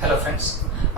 Hello friends,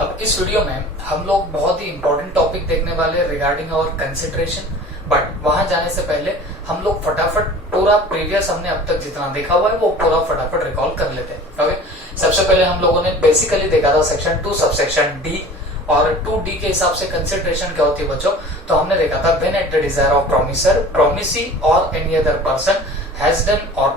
अब इस video में हम लोग बहुत ही इंपॉर्टेंट टॉपिक देखने वाले हैं रिगार्डिंग आवर कंसिडरेशन। बट वहां जाने से पहले हम लोग फटाफट पूरा प्रीवियस हमने अब तक जितना देखा हुआ है वो पूरा फटाफट रिकॉल कर लेते हैं। ओके, सबसे पहले हम लोगों ने बेसिकली देखा था सेक्शन 2 सबसेक्शन डी, और 2D के हिसाब से कंसिडरेशन क्या होती है बच्चों। तो हमने देखा था when at the desire of promisor, promisee or any other person has done और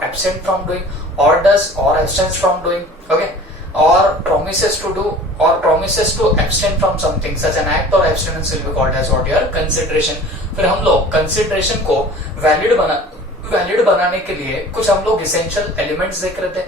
absent from doing or does or absents from doing. Okay, or promises to do or promises to abstain from something such an act or abstinence will be called as what your consideration। फिर हम लोग consideration को valid बनाने के लिए कुछ हम लोग इसेंशियल एलिमेंट्स देख रहे थे।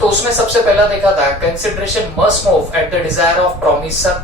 तो उसमें सबसे पहला देखा था consideration must move at the desire of promisor.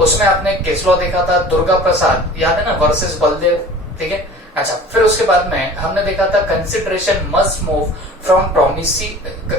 उसमें आपने केस लॉ देखा था दुर्गा प्रसाद, याद है ना, वर्सेस बलदेव। ठीक है, अच्छा, फिर उसके बाद में हमने देखा था consideration must move from promisee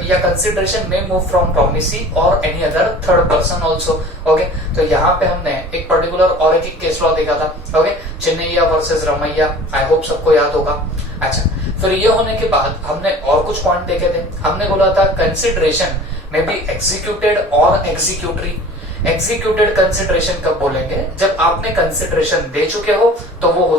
या कंसिडरेशन में move from promisee or any other third person also. Okay, तो यहाँ पे हमने एक पर्टिकुलर और एक केस लॉ देखा था। Okay, Chinnaiah versus Ramaiah, I hope सबको याद होगा। अच्छा, फिर ये होने के बाद हमने और कुछ पॉइंट देखे थे। हमने बोला था कंसिडरेशन में बी एग्जीक्यूटेड और एग्जीक्यूटरी। एग्जीक्यूटेड कंसिडरेशन कब बोलेंगे? जब आपने कंसिडरेशन दे चुके हो तो वो हो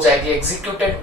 जाएगी एग्जीक्यूटेड।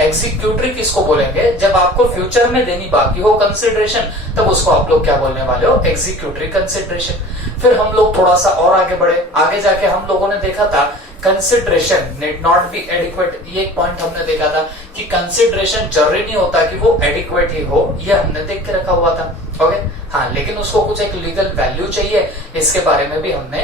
एग्जीक्यूटरी किसको बोलेंगे? जब आपको फ्यूचर में देनी बाकी हो कंसिडरेशन, तब उसको आप लोग क्या बोलने वाले हो? Executory consideration. फिर हम लोग थोड़ा सा और आगे बढ़े, आगे जाके हम लोगों ने देखा था consideration need not be adequate. ये एक पॉइंट हमने देखा था कि कंसिडरेशन जरूरी नहीं होता कि वो एडिक्वेट ही हो, ये हमने देख के रखा हुआ था। ओके, हाँ, लेकिन उसको कुछ एक लीगल वैल्यू चाहिए, इसके बारे में भी हमने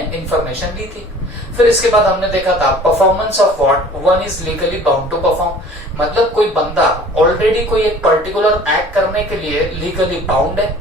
इंफॉर्मेशन ली थी। फिर इसके बाद हमने देखा था performance of what one is legally bound to perform. मतलब कोई बंदा ऑलरेडी कोई एक पर्टिकुलर एक्ट करने के लिए लीगली बाउंड है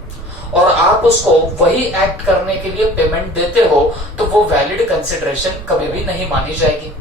और आप उसको वही एक्ट करने के लिए पेमेंट देते हो, तो वो वैलिड कंसिडरेशन कभी भी नहीं मानी जाएगी।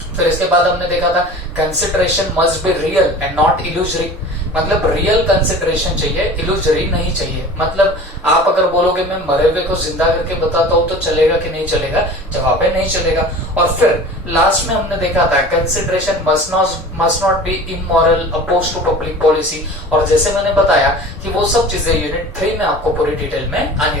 फिर इसके बाद हमने देखा था consideration must be real and not illusory. मतलब रियल कंसिडरेशन चाहिए, इल्यूजरी नहीं चाहिए। मतलब आप अगर बोलोगे मैं मरे हुए को जिंदा करके बताता हूं तो चलेगा कि नहीं चलेगा? जवाब है नहीं चलेगा। और फिर लास्ट में हमने देखा था consideration must not be immoral oppose to public policy. और जैसे मैंने बताया कि वो सब चीजें यूनिट 3 में आपको पूरी डिटेल में आनी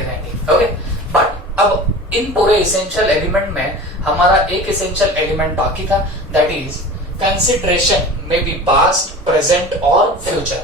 रहेंगी। ओके, बट अब इन पूरे इसेंशियल एलिमेंट में हमारा एक इसेंशियल एलिमेंट बाकी था, दैट इज कंसिडरेशन में बी पास्ट, प्रेजेंट और फ्यूचर।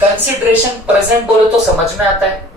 कंसिडरेशन प्रेजेंट बोले तो समझ में आता है,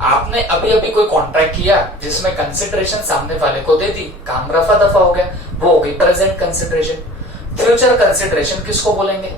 आपने अभी अभी कोई कॉन्ट्रैक्ट किया जिसमें कंसिडरेशन सामने वाले को दे दी, काम रफा दफा हो गया, वो हो गई प्रेजेंट कंसिडरेशन। फ्यूचर कंसिडरेशन किसको बोलेंगे?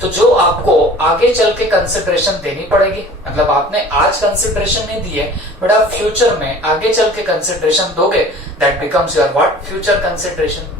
तो जो आपको आगे चल के कंसिडरेशन देनी पड़ेगी। मतलब आपने आज कंसिडरेशन नहीं दी है, बट आप फ्यूचर में आगे चल के कंसिडरेशन दोगे, that becomes your what? Future consideration.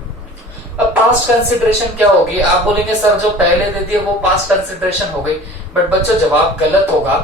अब पास्ट कंसिडरेशन क्या होगी? आप बोलेंगे सर जो पहले दे दिए वो पास्ट कंसिडरेशन हो गई, बट बच्चों जवाब गलत होगा,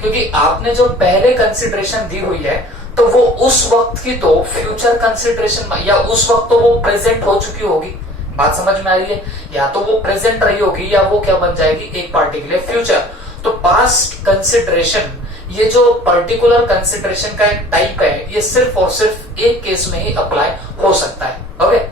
क्योंकि आपने जो पहले कंसिडरेशन दी हुई है तो वो उस वक्त की तो फ्यूचर कंसिडरेशन या उस वक्त तो वो प्रेजेंट हो चुकी होगी। बात समझ में आ रही है? या तो वो प्रेजेंट रही होगी या वो क्या बन जाएगी एक पार्टी के लिए फ्यूचर। तो पास्ट कंसिडरेशन, ये जो पर्टिकुलर कंसिडरेशन का एक टाइप है, ये सिर्फ और सिर्फ एक केस में ही अप्लाई हो सकता है। ओके,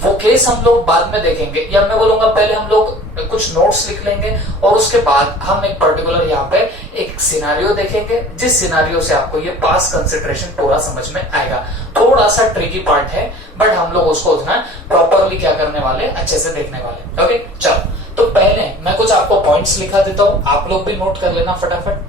वो केस हम लोग बाद में देखेंगे, या मैं बोलूंगा पहले हम लोग कुछ नोट्स लिख लेंगे और उसके बाद हम एक पर्टिकुलर यहाँ पे एक सिनारियो देखेंगे, जिस सिनारियो से आपको ये पास्ट कंसिडरेशन पूरा समझ में आएगा। थोड़ा सा ट्रिकी पार्ट है, बट हम लोग उसको उतना प्रॉपरली क्या करने वाले, अच्छे से देखने वाले। ओके, चलो, तो पहले मैं कुछ आपको पॉइंट्स लिखा देता हूं, आप लोग भी नोट कर लेना फटाफट।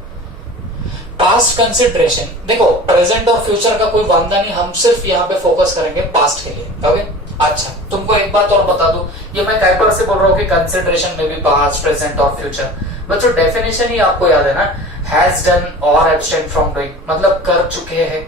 पास्ट कंसिडरेशन, देखो प्रेजेंट और फ्यूचर का कोई वांदा नहीं, हम सिर्फ यहाँ पे फोकस करेंगे पास्ट के लिए। ओके, अच्छा, तुमको एक बात और बता दूं, ये मैं काइपर से बोल रहा हूँ कि कंसिडरेशन में भी पास्ट, प्रेजेंट और फ्यूचर। बच्चों डेफिनेशन ही आपको याद है ना, हैज डन और एब्सटेन फ्रॉम डूइंग, मतलब कर चुके हैं,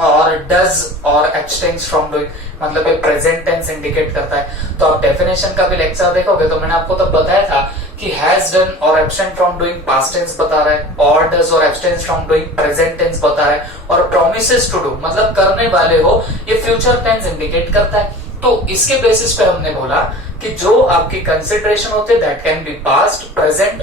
और डज और एब्सटेन्स फ्रॉम डूइंग, मतलब ये प्रेजेंट टेंस इंडिकेट करता है। तो आप डेफिनेशन का भी लेक्चर देखोगे तो मैंने आपको तब बताया था कि हैज डन और absent from doing past tense बता रहा है, और डज और abstains from doing present tense बता रहा है, और प्रोमिसेस टू डू मतलब करने वाले हो, ये फ्यूचर टेंस इंडिकेट करता है। तो इसके बेसिस पे हमने बोला कि जो आपकी कंसिडरेशन होते हैं that can be past, present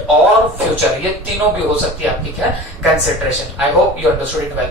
और फ्यूचर, ये तीनों भी हो सकती है आपकी क्या consideration. I hope you understood it well.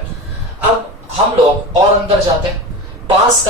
अब हम लोग और अंदर जाते हैं। Past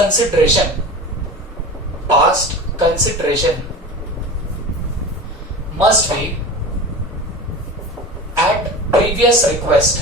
consideration must be at previous request,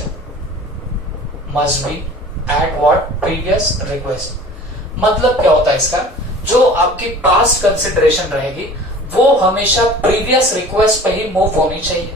must be at what previous request. मतलब क्या होता है इसका, जो आपकी पास्ट कंसिडरेशन रहेगी वो हमेशा प्रीवियस रिक्वेस्ट पे ही मूव होनी चाहिए।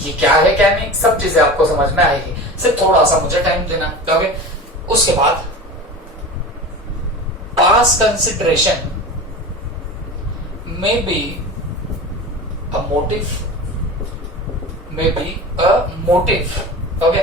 ये क्या है क्या नहीं, सब चीजें आपको समझ में आएगी, सिर्फ थोड़ा सा मुझे टाइम देना। ओके, उसके बाद past consideration may be a motive, may be a motive, okay,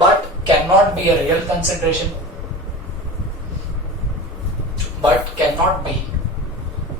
but cannot be a real consideration, but cannot be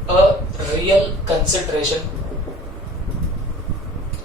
a real consideration,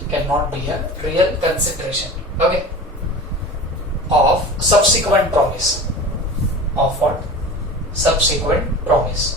cannot be a real consideration, okay, of subsequent promise, of what? Subsequent promise,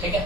ठीक है।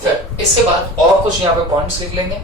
फिर इसके बाद और कुछ यहां पे points लिख लेंगे।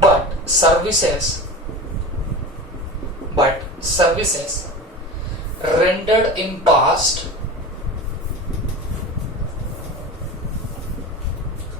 But services rendered in past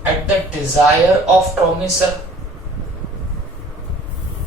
eight the desire of promisor,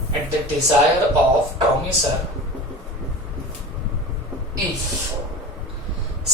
at the desire of promiser, if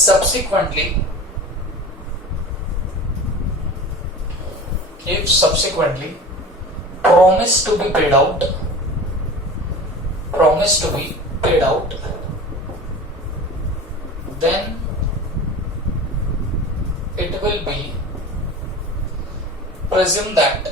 subsequently promise to be paid out, then it will be presumed that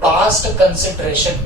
past consideration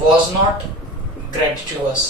was not gratuitous,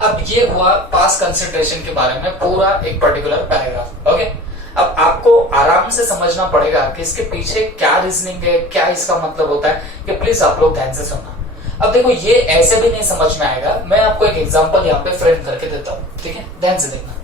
अब ये हुआ past consideration के बारे में पूरा एक particular paragraph. Okay, अब आपको आराम से समझना पड़ेगा कि इसके पीछे क्या रीजनिंग है, क्या इसका मतलब होता है, कि प्लीज आप लोग ध्यान से सुनना। अब देखो, ये ऐसे भी नहीं समझ में आएगा, मैं आपको एक एग्जांपल यहाँ पे फ्रेम करके देता हूँ, ठीक है, ध्यान से देखना।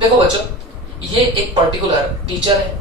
देखो बच्चों, ये एक पर्टिकुलर टीचर है,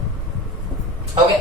ओके,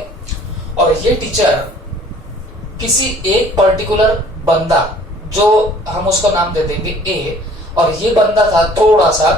और ये टीचर किसी एक पर्टिकुलर बंदा, जो हम उसको नाम दे देंगे ए, और ये बंदा था थोड़ा सा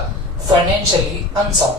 financially unsound,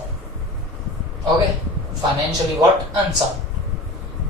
okay, financially what, unsound,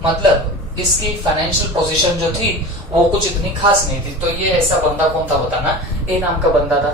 मतलब इसकी फाइनेंशियल पोजीशन जो थी वो कुछ इतनी खास नहीं थी। तो ये ऐसा बंदा कौन था बताना, ए नाम का बंदा था।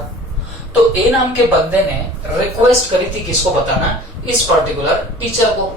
तो ए नाम के बंदे ने रिक्वेस्ट करी थी किसको बताना, इस पर्टिकुलर टीचर को।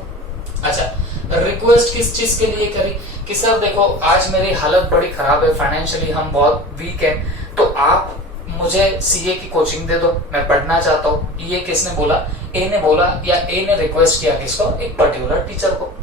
अच्छा, रिक्वेस्ट किस चीज के लिए करी, कि सर देखो आज मेरी हालत बड़ी खराब है, फाइनेंशियली हम बहुत वीक है, तो आप मुझे सीए की कोचिंग दे दो, मैं पढ़ना चाहता हूँ। ये किसने बोला, ए ने बोला, या ए ने रिक्वेस्ट किया किसको, एक पर्टिकुलर टीचर को,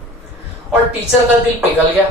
और टीचर का दिल पिघल गया।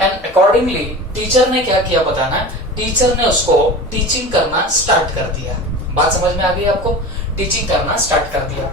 एंड अकॉर्डिंगली टीचर ने क्या किया बताना, टीचर ने उसको टीचिंग करना स्टार्ट कर दिया। बात समझ में आ गई आपको, टीचिंग करना स्टार्ट कर दिया।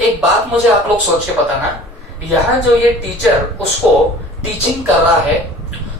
एक बात मुझे आप लोग सोच के बताना, यहाँ जो ये टीचर उसको टीचिंग कर रहा है,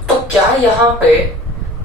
तो क्या यहाँ पे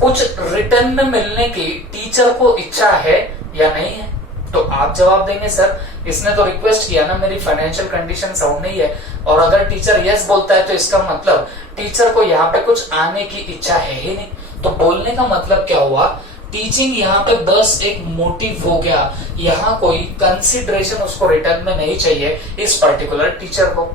कुछ रिटर्न में मिलने की टीचर को इच्छा है या नहीं है? तो आप जवाब देंगे सर इसने तो रिक्वेस्ट किया ना, मेरी फाइनेंशियल कंडीशन साउंड नहीं है, और अगर टीचर यस बोलता है तो इसका मतलब टीचर को यहाँ पे कुछ आने की इच्छा है ही नहीं। तो बोलने का मतलब क्या हुआ, टीचिंग यहाँ पे बस एक मोटिव हो गया, यहाँ कोई कंसिडरेशन उसको रिटर्न में नहीं चाहिए इस पर्टिकुलर टीचर को।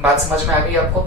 बात समझ में आ गई आपको?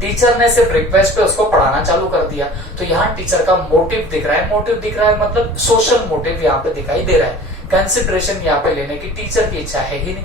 टीचर ने सिर्फ रिक्वेस्ट पे उसको पढ़ाना चालू कर दिया, तो यहाँ टीचर का मोटिव दिख रहा है। मोटिव दिख रहा है मतलब सोशल मोटिव यहाँ पे दिखाई दे रहा है, कंसिडरेशन यहाँ पे लेने की टीचर की इच्छा है ही नहीं।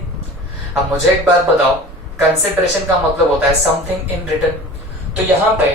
अब मुझे एक बात बताओ, कंसिडरेशन का मतलब होता है समथिंग इन रिटर्न। तो यहाँ पे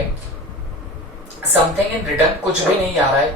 समथिंग इन रिटर्न कुछ भी नहीं आ रहा है,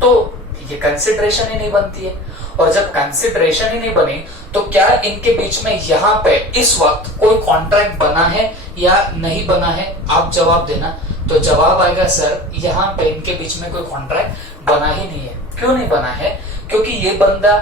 तो ये कंसिडरेशन ही नहीं बनती है। और जब कंसिडरेशन ही नहीं बनी, तो क्या इनके बीच में यहाँ पे इस वक्त कोई कॉन्ट्रैक्ट बना है या नहीं बना है? आप जवाब देना। तो जवाब आएगा सर यहाँ पे इनके बीच में कोई कॉन्ट्रैक्ट बना ही नहीं है। क्यों नहीं बना है? क्योंकि ये बंदा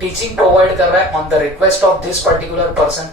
टीचिंग प्रोवाइड कर रहा है on the request of this particular person.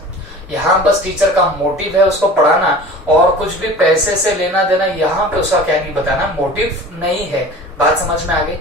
यहाँ बस टीचर का मोटिव है उसको पढ़ाना, और कुछ भी पैसे से लेना देना यहाँ पे उसका क्या नहीं बताना, मोटिव नहीं है। बात समझ में आ गई?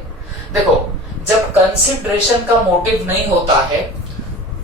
देखो, जब कंसिडरेशन का मोटिव नहीं होता है,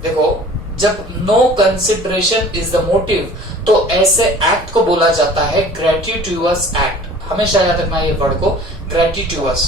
देखो जब no consideration is the motive, तो ऐसे एक्ट को बोला जाता है ग्रेटिट्यूअस एक्ट। हमेशा याद रखना ये वर्ड को, ग्रेटिट्यूअस।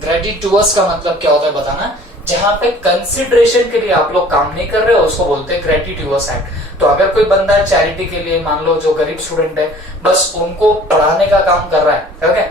ग्रेटिट्यूअस का मतलब क्या होता है बताना, जहां पे कंसिडरेशन के लिए आप लोग काम नहीं कर रहे हो उसको बोलते हैं ग्रेटिट्यूअस एक्ट। तो अगर कोई बंदा चैरिटी के लिए, मान लो जो गरीब स्टूडेंट है, बस उनको पढ़ाने का काम कर रहा है, ओके,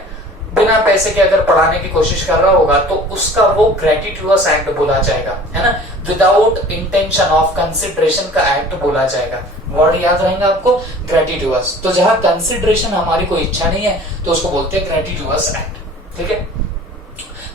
बिना पैसे के अगर पढ़ाने की कोशिश कर रहा होगा तो उसका वो ग्रेटिट्यूअस एक्ट बोला जाएगा, है ना, विदाउट इंटेंशन ऑफ कंसिडरेशन का एक्ट बोला जाएगा। वर्ड याद रहेगा आपको, ग्रेटिट्यूअस। तो जहां कंसिडरेशन हमारी कोई इच्छा नहीं है तो उसको बोलते हैं ग्रेटिट्यूअस एक्ट, ठीक है।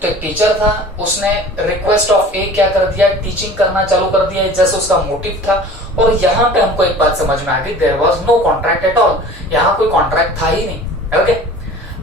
तो एक टीचर था, उसने रिक्वेस्ट ऑफ ए क्या कर दिया, टीचिंग करना चालू कर दिया, जैसे उसका मोटिव था। और यहाँ पे हमको एक बात समझ में आ गई, there was no contract at all, यहाँ कोई कॉन्ट्रैक्ट था ही नहीं, ओके।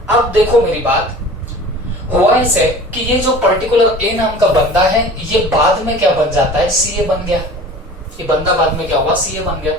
अब देखो मेरी बात, हुआ इसे कि ये जो पर्टिकुलर ए नाम का बंदा है, ये बाद में क्या बन जाता है, सीए बन गया। ये बंदा बाद में क्या हुआ, सीए बन गया।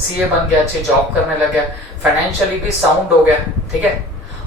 सीए बन गया, अच्छी जॉब करने लग गया, फाइनेंशियली भी साउंड हो गया, ठीक है।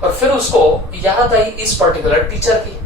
और फिर उसको याद आई इस पर्टिकुलर टीचर की।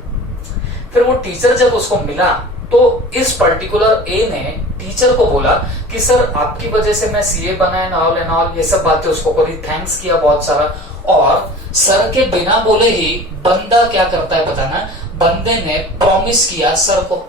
फिर वो टीचर जब उसको मिला तो इस पर्टिकुलर ए ने टीचर को बोला कि सर आपकी वजह से मैं सीए बना एंड ऑल, ये सब बातें उसको करी, थैंक्स किया बहुत सारा। और सर के बिना बोले ही बंदा क्या करता है बताना, बंदे ने प्रॉमिस किया सर को।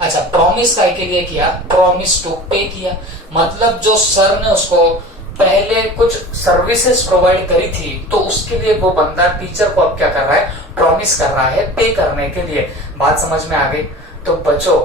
अच्छा, प्रॉमिस काय के लिए किया, प्रॉमिस टू पे किया। मतलब जो सर ने उसको पहले कुछ सर्विसेज प्रोवाइड करी थी तो उसके लिए वो बंदा टीचर को अब क्या कर रहा है, प्रॉमिस कर रहा है पे करने के लिए। बात समझ में आ गई? तो बच्चों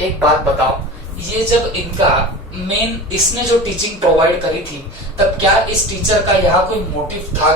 एक बात बताओ, ये जब इनका मेन, इसने जो टीचिंग प्रोवाइड करी थी, तब क्या इस टीचर का यहाँ कोई मोटिव था?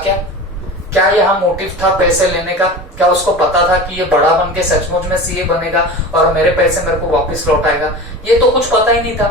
क्या यहाँ मोटिव था पैसे लेने का? क्या उसको पता था कि ये बड़ा बन के सचमुच में सीए बनेगा और मेरे पैसे मेरे को वापस लौटाएगा? ये तो कुछ पता ही नहीं था।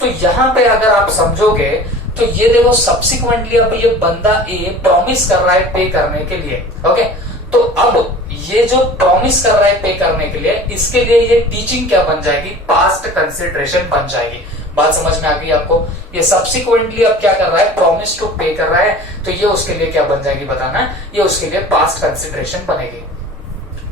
तो यहाँ पे अगर आप समझोगे तो ये देखो, सब्सिक्वेंटली अब ये बंदा ए प्रॉमिस कर रहा है पे करने के लिए, ओके। तो अब ये जो प्रॉमिस कर रहा है पे करने के लिए, इसके लिए ये टीचिंग क्या बन जाएगी, पास्ट कंसिडरेशन बन जाएगी। बात समझ में आ गई आपको? ये सब्सिक्वेंटली अब क्या कर रहा है, प्रॉमिस टू पे कर रहा है, तो ये उसके लिए क्या बन जाएगी बताना है, ये उसके लिए पास्ट कंसिडरेशन बनेगी।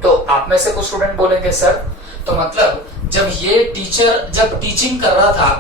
तो आप में से कुछ स्टूडेंट बोलेंगे सर, तो मतलब जब ये टीचर जब टीचिंग कर रहा था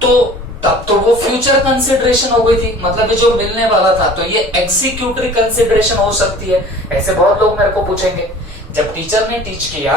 तो तब तो वो फ्यूचर कंसिडरेशन हो गई थी, मतलब ये जो मिलने वाला था, तो ये एग्जीक्यूटरी कंसिडरेशन हो सकती है। ऐसे बहुत लोग मेरे को पूछेंगे, जब टीचर ने टीच किया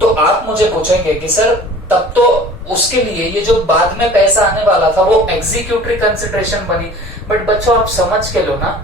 तो आप मुझे पूछेंगे कि सर तब तो उसके लिए ये जो बाद में पैसा आने वाला था वो एग्जीक्यूटरी कंसिडरेशन बनी। बट बच्चों आप समझ के लो ना,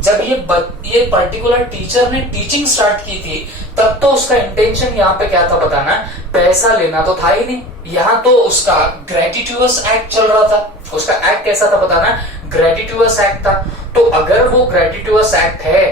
जब ये पर्टिकुलर टीचर ने टीचिंग स्टार्ट की थी तब तो उसका इंटेंशन यहाँ पे क्या था बताना, पैसा लेना तो था ही नहीं। यहाँ तो उसका ग्रेटिट्यूअस एक्ट चल रहा था। उसका एक्ट कैसा था बताना, ग्रेटिट्यूअस एक्ट था। तो अगर वो ग्रेटिट्यूअस एक्ट है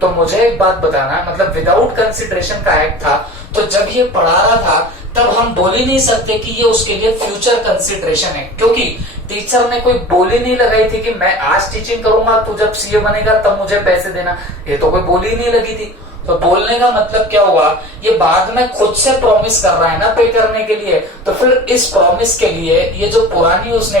तो मुझे एक बात बताना, मतलब विदाउट कंसिडरेशन का एक्ट था, तो जब ये पढ़ा रहा था तब हम बोल ही नहीं सकते कि ये उसके लिए फ्यूचर कंसिडरेशन है, क्योंकि टीचर ने कोई बोली नहीं लगाई थी कि मैं आज टीचिंग करूंगा, तू जब सीए बनेगा तब मुझे पैसे देना, ये तो कोई बोली नहीं लगी थी। तो बोलने का मतलब क्या हुआ, ये बाद में खुद से प्रॉमिस कर रहा है ना पे करने के लिए, तो फिर इस प्रॉमिस के लिए ये जो पुरानी उसने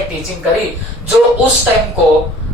टीचिंग करी, जो उस टाइम को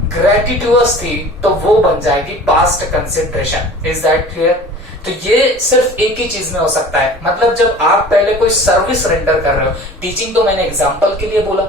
ग्रेटिट्यूअस थी, तो वो बन जाएगी past consideration. Is that clear? तो ये सिर्फ एक ही चीज में हो सकता है, मतलब जब आप पहले कोई सर्विस रेंडर कर रहे हो, टीचिंग तो मैंने एग्जांपल के लिए बोला,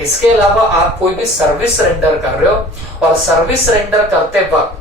इसके अलावा आप कोई भी सर्विस रेंडर कर रहे हो और सर्विस रेंडर करते वक्त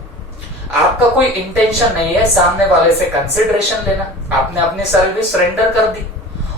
आपका कोई इंटेंशन नहीं है सामने वाले से कंसिडरेशन लेना, आपने अपनी सर्विस रेंडर कर दी।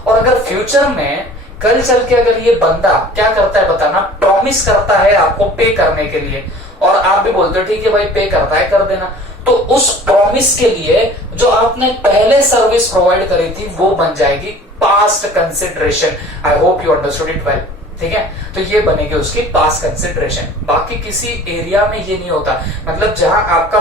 और अगर फ्यूचर में कल चल के अगर ये बंदा क्या करता है बताना, प्रॉमिस करता है आपको पे करने के लिए, और आप भी बोलते हो ठीक है भाई पे करता है कर देना, तो उस प्रॉमिस के लिए जो आपने पहले सर्विस प्रोवाइड करी थी वो बन जाएगी past consideration. I hope you understood it well, ठीक है। तो ये बनेगी उसकी पास्ट कंसिडरेशन। बाकी किसी एरिया में ये नहीं होता, मतलब जहां आपका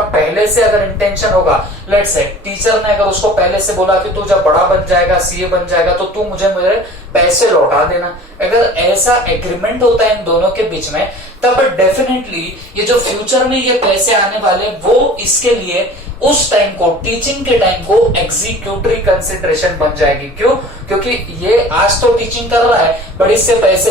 पहले से अगर इंटेंशन होगा, लेट्स से टीचर ने अगर उसको पहले से बोला कि तू जब बड़ा बन जाएगा, सीए बन जाएगा, तो तू मुझे मेरे पैसे लौटा देना, अगर ऐसा एग्रीमेंट होता है इन दोनों के बीच में, तब डेफिनेटली ये जो फ्यूचर में ये पैसे आने वाले वो इसके लिए उस टाइम को, टीचिंग के टाइम को एग्जीक्यूटरी कंसिडरेशन बन जाएगी। क्यों? क्योंकि ये आज तो टीचिंग कर रहा है बट इससे पैसे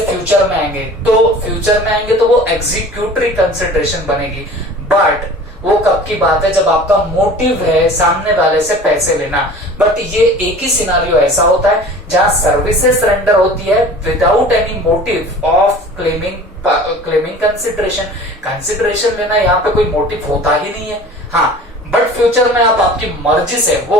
फ्यूचर में आएंगे, तो फ्यूचर में आएंगे तो वो एग्जीक्यूटरी कंसिडरेशन बनेगी। बट वो कब की बात है, जब आपका मोटिव है सामने वाले से पैसे लेना। बट ये एक ही सिनारियो ऐसा होता है जहां सर्विसेज रेंडर होती है without any motive of claiming consideration. Consideration लेना यहाँ पे कोई मोटिव होता ही नहीं है। हाँ, बट फ्यूचर में आप आपकी मर्जी से, वो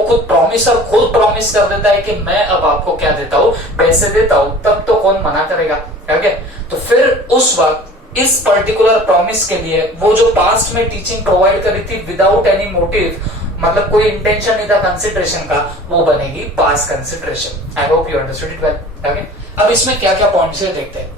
खुद प्रॉमिसर खुद प्रॉमिस कर देता है कि मैं अब आपको क्या देता हूं, पैसे देता हूं तब तो कौन मना करेगा, ठीक है। तो फिर उस वक्त इस पर्टिकुलर प्रॉमिस के लिए वो जो पास्ट में टीचिंग प्रोवाइड करी थी विदाउट एनी मोटिव, मतलब कोई इंटेंशन नहीं था कंसिडरेशन का, वो बनेगी past consideration. I hope you understood it well, okay. अब इसमें क्या क्या पॉइंट्स है देखते हैं।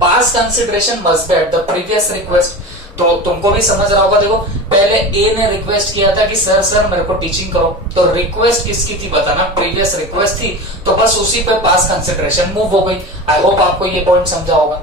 Past consideration must be at the previous request, तो तुमको भी समझ रहा होगा। देखो पहले ए ने रिक्वेस्ट किया था कि सर मेरे को टीचिंग करो, तो रिक्वेस्ट किसकी थी बताना, प्रीवियस रिक्वेस्ट थी, तो बस उसी पे पास्ट कंसिडरेशन मूव हो गई। आई होप आपको ये पॉइंट समझा होगा।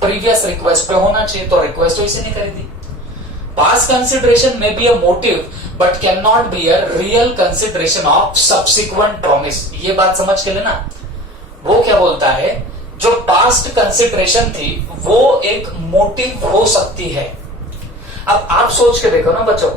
प्रीवियस रिक्वेस्ट पे होना चाहिए, तो रिक्वेस्ट तो इसे नहीं करी थी। पास्ट कंसिडरेशन में be a motive but can not be a real consideration of subsequent promise. ये बात समझ के लेना। वो क्या बोलता है, जो पास्ट कंसिडरेशन थी वो एक मोटिव हो सकती है। अब आप सोच के देखो ना बच्चों,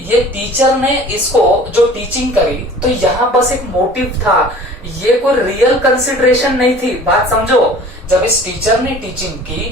ये टीचर ने इसको जो टीचिंग करी तो यहां बस एक मोटिव था, ये कोई रियल कंसिडरेशन नहीं थी। बात समझो, जब इस टीचर ने टीचिंग की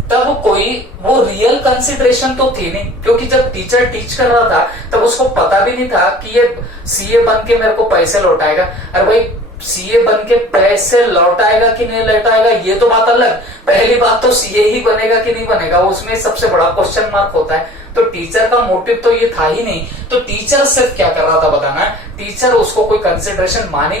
तब कोई वो रियल कंसिडरेशन तो थी नहीं, क्योंकि जब टीचर टीच कर रहा था तब उसको पता भी नहीं था कि ये सीए बन के मेरे को पैसे लौटाएगा। अरे भाई सीए बन के पैसे लौटाएगा कि नहीं लौटाएगा ये तो बात अलग, पहली बात तो सीए ही बनेगा कि नहीं बनेगा उसमें सबसे बड़ा क्वेश्चन मार्क होता है। तो टीचर का मोटिव तो ये था ही नहीं, तो टीचर सिर्फ क्या कर रहा था बताना, टीचर उसको कोई कंसिडरेशन मान ही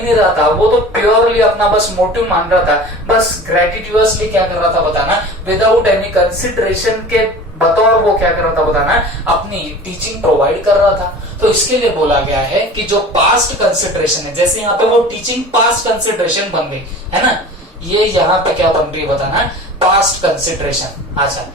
नहीं रहा था, वो तो प्योरली अपना बस मोटिव मान रहा था, बस ग्रेटिट्यूअसली क्या कर रहा था बताना, विदाउट एनी कंसिडरेशन के बतौर वो क्या कर रहा था बताना, अपनी टीचिंग प्रोवाइड कर रहा था। तो इसके लिए बोला गया है कि जो पास्ट कंसिडरेशन है, जैसे यहाँ पे वो टीचिंग पास्ट कंसिडरेशन बन गई है ना, ये यहाँ पे क्या बन रही है बताना, पास्ट कंसिडरेशन। अच्छा,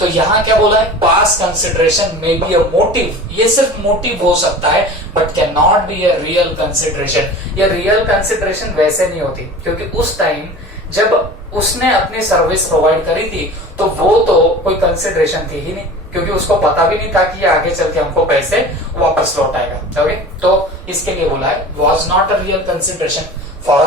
तो यहाँ क्या बोला है, पास्ट कंसिडरेशन में बी अ मोटिव, ये सिर्फ मोटिव हो सकता है but can not be a real consideration. ये रियल कंसिडरेशन वैसे नहीं होती, क्योंकि उस टाइम जब उसने अपनी सर्विस प्रोवाइड करी थी तो वो तो कोई कंसिडरेशन थी ही नहीं, क्योंकि उसको पता भी नहीं था कि ये आगे चल के हमको पैसे वापस लौटाएगा। ओके, तो इसके लिए बोला है was not a real consideration for a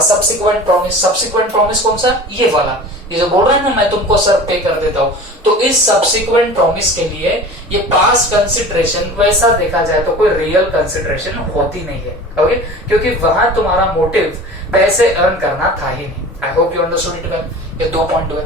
subsequent promise. Subsequent promise कौन सा, ये वाला, ये जो बोल रहा है ना मैं तुमको सर पे कर देता हूं, तो इस सब्सिक्वेंट प्रॉमिस के लिए ये पास्ट कंसिडरेशन वैसा देखा जाए तो कोई रियल कंसिडरेशन होती नहीं है। ओके, क्योंकि वहां तुम्हारा मोटिव पैसे अर्न करना था ही नहीं। I hope you understood it well. ये 2 पॉइंट हुए।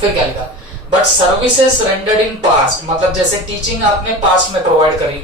फिर क्या लिखा, but services rendered in past, मतलब जैसे टीचिंग आपने पास्ट में प्रोवाइड करी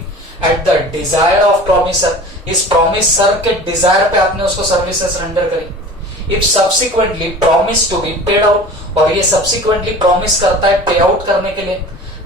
at the desire of promisor, इस प्रॉमिसर के डिजायर पे आपने उसको सर्विसेज रेंडर करी। If subsequently promise to be paid out, और ये सब्सिक्वेंटली प्रॉमिस करता है पे आउट करने के लिए,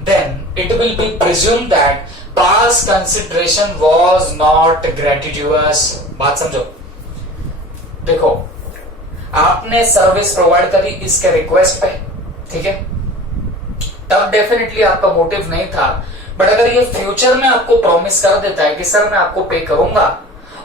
then it will be presume that past consideration was not gratuitous. बात समझो, देखो आपने सर्विस प्रोवाइड करी इसके रिक्वेस्ट पे, ठीक है, तब डेफिनेटली आपका मोटिव नहीं था। बट अगर ये फ्यूचर में आपको प्रॉमिस कर देता है कि सर मैं आपको पे करूंगा,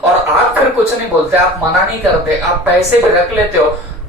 और आप फिर कुछ नहीं बोलते, आप मना नहीं करते, आप पैसे भी रख लेते हो,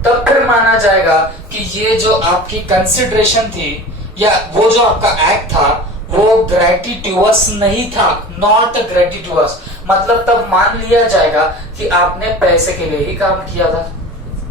तब फिर माना जाएगा कि ये जो आपकी कंसिडरेशन थी या वो जो आपका एक्ट था वो ग्रेटिट्यूअस नहीं था, नॉट ग्रेटिट्यूअस, मतलब तब मान लिया जाएगा कि आपने पैसे के लिए ही काम किया था।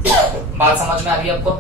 बात समझ में आ रही है आपको?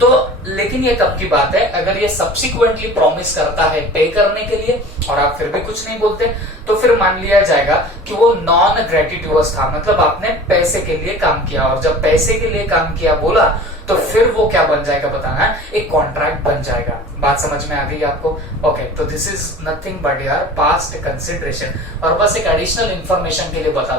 तो लेकिन ये कब की बात है, अगर ये सब्सिक्वेंटली प्रॉमिस करता है पे करने के लिए और आप फिर भी कुछ नहीं बोलते, तो फिर मान लिया जाएगा कि वो नॉन ग्रेटिट्यूअस था, मतलब आपने पैसे के लिए काम किया, और जब पैसे के लिए काम किया बोला तो फिर वो क्या बन जाएगा बताना, एक कॉन्ट्रैक्ट बन जाएगा। बात समझ में आ गई आपको? ओके, तो दिस इज नथिंग बट यार पास्ट कंसिडरेशन। और बस एक एडिशनल इंफॉर्मेशन के लिए बता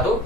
दूं,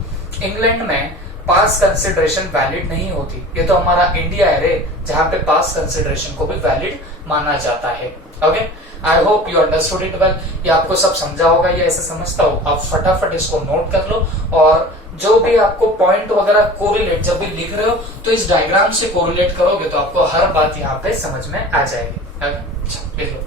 इंग्लैंड में पास्ट कंसिडरेशन वैलिड नहीं होती। ये तो हमारा इंडिया है रे, जहां पे पास्ट कंसिडरेशन को भी वैलिड माना जाता है। Okay, I hope you understood it well. ये आपको सब समझा होगा, ये ऐसे समझता हूं, आप फटाफट इसको नोट कर लो, और जो भी आपको पॉइंट वगैरह कोरिलेट जब भी लिख रहे हो तो इस डायग्राम से कोरिलेट करोगे तो आपको हर बात यहाँ पे समझ में आ जाएगी। अच्छा, लिख लो।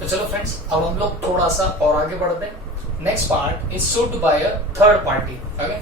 तो चलो फ्रेंड्स, अब हम लोग थोड़ा सा और आगे बढ़ते हैं। Next part is suit by a third party. Okay,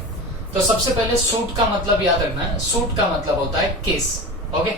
तो सबसे पहले सूट का मतलब याद रखना है, सूट का मतलब होता है केस। ओके,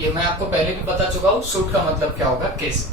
ये मैं आपको पहले भी बता चुका हूं, सूट का मतलब क्या होगा, केस।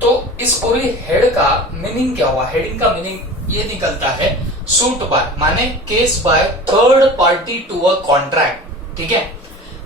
तो इस पूरी हेड का मीनिंग क्या हुआ, हेडिंग का मीनिंग ये निकलता है सूट बाय माने case by third party to a contract. ठीक है,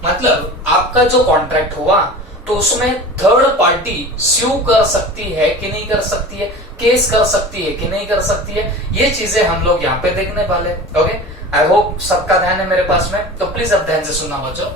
मतलब आपका जो कॉन्ट्रैक्ट हुआ तो उसमें थर्ड पार्टी स्यू कर सकती है कि नहीं कर सकती है, केस कर सकती है कि नहीं कर सकती है, ये चीजें हम लोग यहाँ पे देखने वाले। ओके, आई होप सबका ध्यान है मेरे पास में, तो प्लीज अब ध्यान से सुनना बच्चों।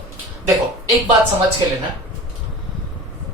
देखो एक बात समझ के लेना,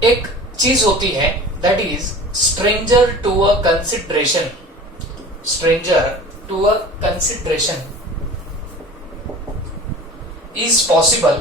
एक चीज होती है that is stranger to a consideration, stranger to a consideration is possible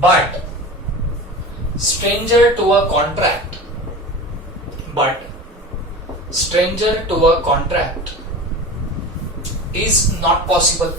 but stranger to a contract is not possible,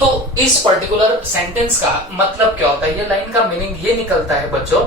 तो इस पर्टिकुलर सेंटेंस का मतलब क्या होता है, ये लाइन का मीनिंग ये निकलता है बच्चों,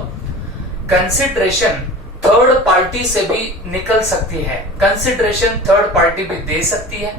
कंसिडरेशन थर्ड पार्टी से भी निकल सकती है, कंसिडरेशन थर्ड पार्टी भी दे सकती है,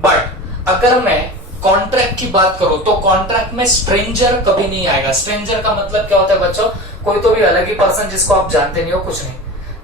बट अगर मैं कॉन्ट्रैक्ट की बात करूं तो कॉन्ट्रैक्ट में स्ट्रेंजर कभी नहीं आएगा। स्ट्रेंजर का मतलब क्या होता है बच्चों, कोई तो भी अलग ही पर्सन जिसको आप जानते नहीं हो, कुछ नहीं।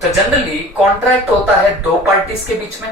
तो जनरली कॉन्ट्रैक्ट होता है दो पार्टीज के बीच में,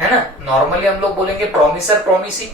है ना, नॉर्मली हम लोग बोलेंगे प्रोमिसर प्रोमिसी,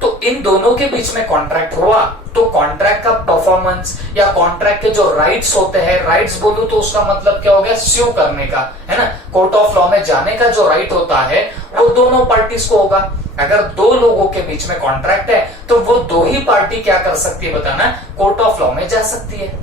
तो इन दोनों के बीच में कॉन्ट्रैक्ट हुआ तो कॉन्ट्रैक्ट का परफॉर्मेंस या कॉन्ट्रैक्ट के जो राइट्स होते हैं, राइट्स बोलूं तो उसका मतलब क्या हो गया, स्यू करने का, है ना, कोर्ट ऑफ लॉ में जाने का जो राइट होता है वो दोनों पार्टीज को होगा। अगर दो लोगों के बीच में कॉन्ट्रैक्ट है तो वो दो ही पार्टी क्या कर सकती है बताना, कोर्ट ऑफ लॉ में जा सकती है।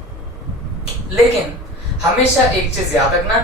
लेकिन हमेशा एक चीज याद रखना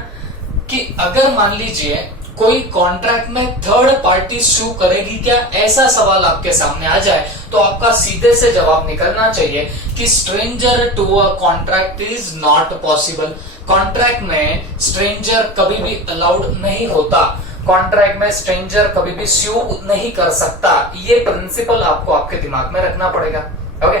कि अगर मान लीजिए कोई कॉन्ट्रैक्ट में थर्ड पार्टी सू करेगी क्या, ऐसा सवाल आपके सामने आ जाए तो आपका सीधे से जवाब निकलना चाहिए कि stranger to a contract is not possible. Contract में स्ट्रेंजर कभी भी अलाउड नहीं होता, कॉन्ट्रैक्ट में स्ट्रेंजर कभी भी सू नहीं कर सकता, ये प्रिंसिपल आपको आपके दिमाग में रखना पड़ेगा। ओके,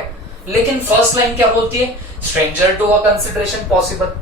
लेकिन फर्स्ट लाइन क्या बोलती है, stranger to a consideration possible.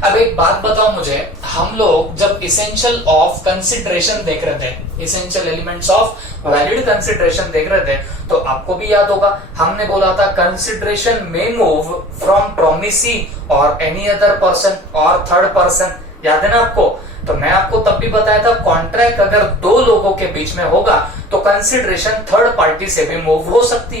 अब एक बात बताओ मुझे, हम लोग जब इसेंशियल ऑफ कंसिडरेशन देख रहे थे, essential elements of valid consideration देख रहे थे, तो आपको भी याद होगा हमने बोला था कंसिडरेशन में move from promisee or any other person और थर्ड पर्सन, याद है ना आपको। तो मैं आपको तब भी बताया था कॉन्ट्रैक्ट अगर दो लोगों के बीच में होगा तो कंसिडरेशन थर्ड पार्टी से भी मूव हो सकती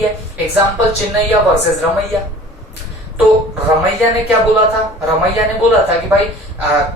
है। एग्जाम्पल चिन्नैया वर्सेस रमैया, तो रमैया ने क्या बोला था, रमैया ने बोला था कि भाई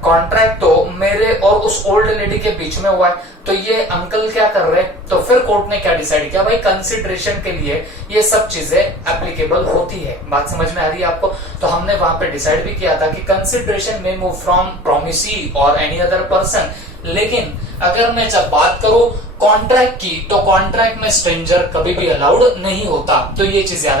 कॉन्ट्रैक्ट तो मेरे और उस ओल्ड लेडी के बीच में हुआ है, तो ये अंकल क्या कर रहे हैं, तो फिर कोर्ट ने क्या डिसाइड किया, भाई कंसिडरेशन के लिए ये सब चीजें एप्लीकेबल होती है। बात समझ में आ रही है आपको। तो हमने वहां पे डिसाइड भी किया था कि कंसिडरेशन में move from promisee or any other person, लेकिन अगर मैं जब बात करूं कॉन्ट्रैक्ट की तो कॉन्ट्रैक्ट में स्ट्रेंजर कभी भी अलाउड नहीं होता। तो ये चीज याद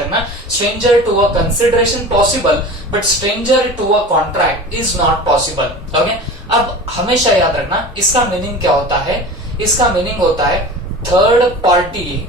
रखना, stranger to a consideration possible but stranger to a contract is not possible. Okay, अब हमेशा याद रखना इसका मीनिंग क्या होता है, इसका मीनिंग होता है third party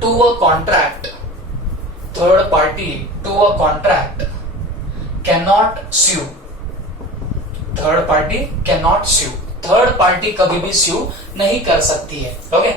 to a contract, third party to a contract can not sue, third party can not sue, third party कभी भी स्यू नहीं कर सकती है। ओके,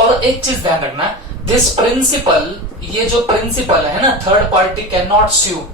और एक चीज ध्यान रखना, दिस प्रिंसिपल, ये जो प्रिंसिपल है ना, third party can not sue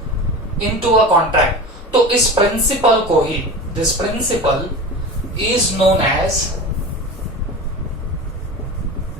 into a contract, तो इस प्रिंसिपल को ही, this principle is known as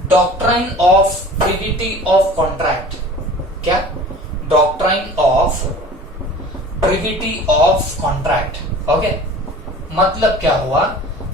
doctrine of privity of contract. क्या, doctrine of privity of contract. Okay, मतलब क्या हुआ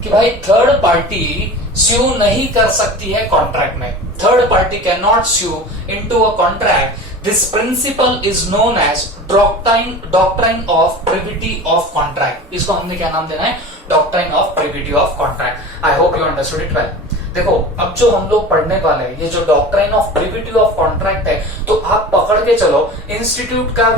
कि भाई थर्ड पार्टी स्यू नहीं कर सकती है कॉन्ट्रैक्ट में, third party can not sue into a contract, this principle is known as doctrine of privity of contract. इसको हमने क्या नाम देना है, doctrine of privity of contract. I hope you understood it well. देखो अब जो हम लोग पढ़ने वाले हैं ये जो doctrine of privity of contract है, तो आप पकड़ के चलो इंस्टीट्यूट का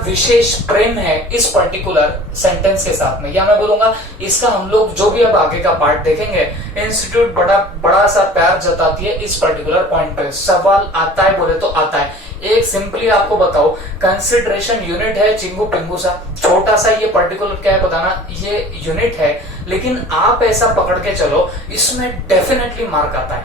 विशेष प्रेम है इस पर्टिकुलर सेंटेंस के साथ में, या मैं बोलूंगा इसका हम लोग जो भी अब आगे का पार्ट देखेंगे, इंस्टीट्यूट बड़ा सा प्यार जताती है इस पर्टिकुलर पॉइंट पे। सवाल आता है बोले तो आता है। एक सिंपली आपको बताओ, कंसिडरेशन यूनिट है चिंगू पिंगू सा, छोटा सा ये पर्टिकुलर क्या है बताना, ये यूनिट है, लेकिन आप ऐसा पकड़ के चलो इसमें डेफिनेटली मार्क आता है,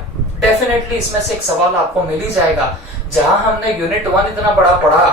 डेफिनेटली इसमें से एक सवाल आपको मिल ही जाएगा। जहां हमने यूनिट 1 इतना बड़ा पढ़ा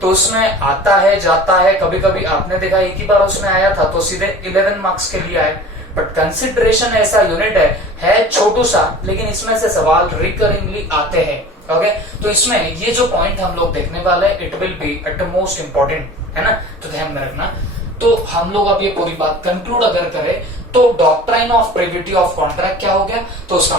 तो उसमें आता है जाता है, कभी कभी आपने देखा एक ही बार उसमें आया था तो सीधे 11 मार्क्स के लिए आए, बट कंसिडरेशन ऐसा यूनिट है छोटू सा, लेकिन इसमें से सवाल रिकरिंगली आते हैं। ओके तो इसमें ये जो पॉइंट हम लोग देखने वाले हैं it will B at most important, है ना, तो ध्यान में रखना। तो हम लोग अब ये पूरी बात कंक्लूड अगर करें तो doctrine of privity of contract क्या हो गया, तो उसका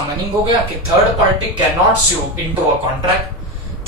मीनिंग हो गया कि third party can not sue into a contract,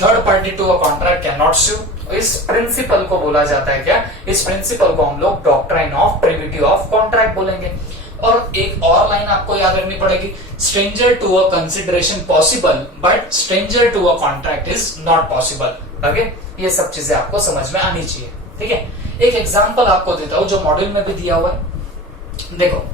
third party to a contract can not sue. इस प्रिंसिपल को बोला जाता है क्या, इस प्रिंसिपल को हम लोग doctrine of privity of contract बोलेंगे। और एक और लाइन आपको याद रखनी पड़ेगी, stranger to a consideration possible but stranger to a contract is not possible. Okay ये सब चीजें आपको समझ में आनी चाहिए, ठीक है। एक एग्जांपल आपको देता हूं जो मॉड्यूल में भी दिया हुआ है। देखो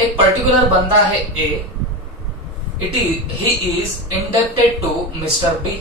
एक पर्टिकुलर बंदा है A, he is indebted to mister B.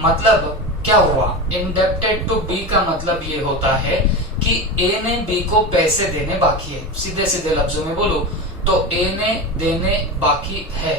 मतलब क्या हुआ, इंडेप्टेड टू बी का मतलब ये होता है कि ए ने बी को पैसे देने बाकी है। सीधे सीधे लफ्जों में बोलूं तो ए ने देने बाकी है,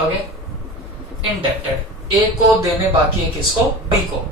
ओके, इंडेप्टेड ए को देने बाकी है, किसको, बी को।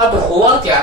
अब हुआ क्या,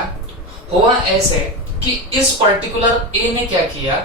हुआ ऐसे कि इस पर्टिकुलर ए ने क्या किया,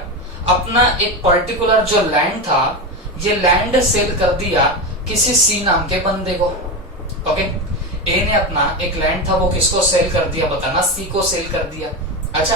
अपना एक पर्टिकुलर जो लैंड था ये लैंड सेल कर दिया किसी सी नाम के बंदे को। ओके ए ने अपना एक लैंड था वो किसको सेल कर दिया, बताना, सी को सेल कर दिया। अच्छा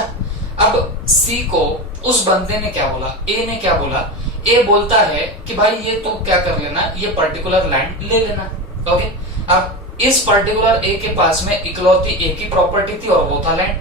अब सी को उस बंदे ने क्या बोला, ए ने क्या बोला, ए बोलता है कि भाई ये तू क्या कर लेना, ये पर्टिकुलर लैंड ले लेना। ओके अब इस पर्टिकुलर ए के पास में इकलौती ए की प्रॉपर्टी थी और वो था लैंड,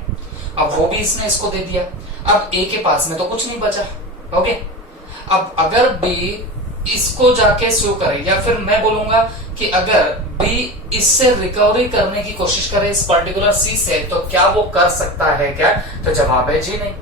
अब वो भी इसने इसको दे दिया। अब ए के पास में तो कुछ नहीं बचा। ओके अब अगर बी इसको जाके स्यू करे, या फिर मैं बोलूंगा कि अगर बी इससे रिकवरी करने की कोशिश करे इस पर्टिकुलर सी से, तो क्या वो कर सकता है क्या, तो जवाब है जी नहीं,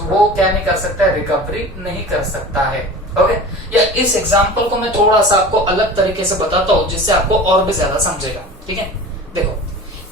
वो क्या नहीं कर सकता है, रिकवरी नहीं कर सकता है। ओके या इस एग्जांपल को मैं थोड़ा सा आपको अलग तरीके से बताता हूं जिससे आपको और भी ज्यादा समझेगा, ठीक है। देखो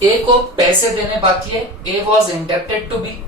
ए को पैसे देने बाकी है, A was indebted to B,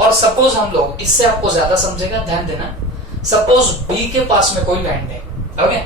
और सपोज हम लोग, इससे आपको ज्यादा समझेगा, ध्यान देना, सपोज बी के पास में कोई लैंड है, ओके,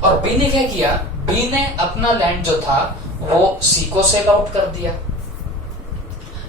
और बी ने क्या किया, बी ने अपना लैंड जो था वो सी को सेल आउट कर दिया।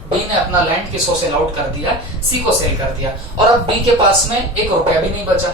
बी ने अपना लैंड किसको सेल आउट कर दिया, सी को सेल कर दिया, और अब बी के पास में 1 रुपया भी नहीं बचा,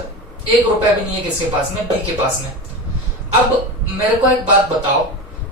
1 रुपया भी नहीं है किसके पास में, बी के पास में। अब मेरे को एक बात बताओ,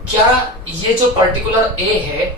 क्या ये जो पर्टिकुलर ए है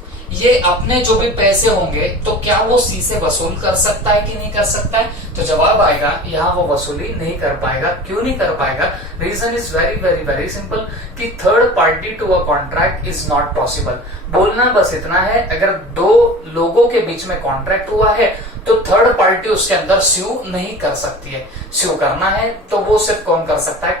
ये अपने जो भी पैसे होंगे तो क्या वो सी से वसूल कर सकता है कि नहीं कर सकता है, तो जवाब आएगा यहाँ वो वसूली नहीं कर पाएगा। क्यों नहीं कर पाएगा, reason is very very very simple कि third party to a contract is not possible. बोलना बस इतना है, अगर दो लोगों के बीच में कॉन्ट्रैक्ट हुआ है तो थर्ड पार्टी उसके अंदर स्यू नहीं कर सकती है। स्यू करना है तो वो सिर्फ कौन कर सकता है,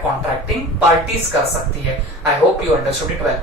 कॉन्ट्रैक्टिंग पार्टीज कर सकती है। I hope you understood it well.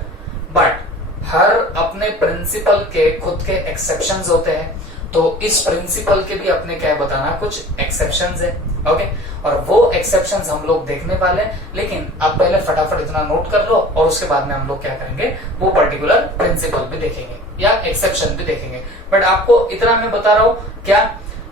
But हर अपने प्रिंसिपल के खुद के एक्सेप्शंस होते हैं, तो इस प्रिंसिपल के भी अपने क्या बताना, कुछ एक्सेप्शंस है। ओके और वो एक्सेप्शंस हम लोग देखने वाले हैं, लेकिन अब पहले फटाफट इतना नोट कर लो और उसके बाद में हम लोग क्या करेंगे, वो पर्टिकुलर प्रिंसिपल भी देखेंगे या एक्सेप्शन भी देखेंगे। बट आपको इतना मैं बता रहा हूं क्या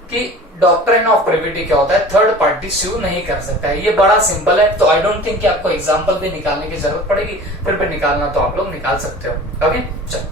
कि डॉक्ट्रिन ऑफ प्रिविटी क्या होता है, थर्ड पार्टी स्यू नहीं कर सकता है। ये बड़ा सिंपल है, तो आई डोंट थिंक कि आपको एग्जांपल भी निकालने की जरूरत पड़ेगी, फिर भी निकालना तो आप लोग निकाल सकते हो। ओके चलो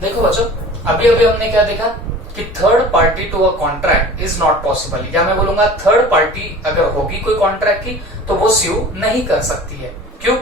देखो बच्चों, अभी अभी हमने क्या देखा कि third party to a contract is not possible, या मैं बोलूंगा थर्ड पार्टी अगर होगी कोई कॉन्ट्रैक्ट की तो वो स्यू नहीं कर सकती है। क्यों,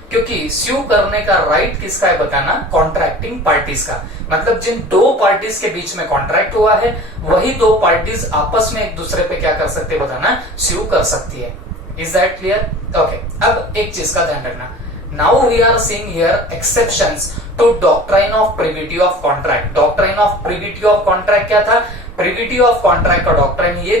क्योंकि स्यू करने का राइट किसका है बताना, कॉन्ट्रैक्टिंग पार्टीज का। मतलब जिन दो पार्टीज के बीच में कॉन्ट्रैक्ट हुआ है वही दो पार्टीज आपस में एक दूसरे पे क्या कर सकते हैं बताना, स्यू कर सकती है। Is that clear? ओके अब एक चीज का ध्यान रखना, now we are seeing here exceptions to doctrine of privity of contract. Doctrine of privity of contract क्या था, प्रिविटी ऑफ कॉन्ट्रैक्ट का डॉक्ट्राइन ये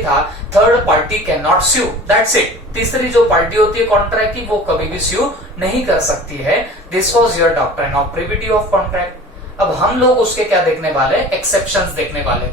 था, third party can not sue, that's it. तीसरी जो पार्टी होती है कॉन्ट्रैक्ट की वो कभी भी स्यू नहीं कर सकती है। This was your doctrine of privity of contract. अब हम लोग उसके क्या देखने वाले, एक्सेप्शंस देखने वाले।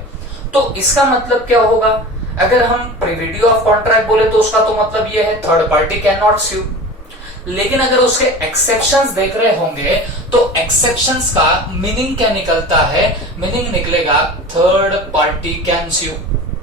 तो इसका मतलब क्या होगा, अगर हम प्रिविटी ऑफ कॉन्ट्रैक्ट बोले तो उसका तो मतलब ये है थर्ड पार्टी कैन नॉट स्यू। लेकिन अगर उसके एक्सेप्शंस देख रहे होंगे तो एक्सेप्शंस का मीनिंग क्या निकलता है, मीनिंग निकलेगा थर्ड पार्टी कैन स्यू।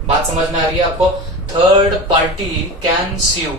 बात समझ में आ रही है आपको, थर्ड पार्टी कैन स्यू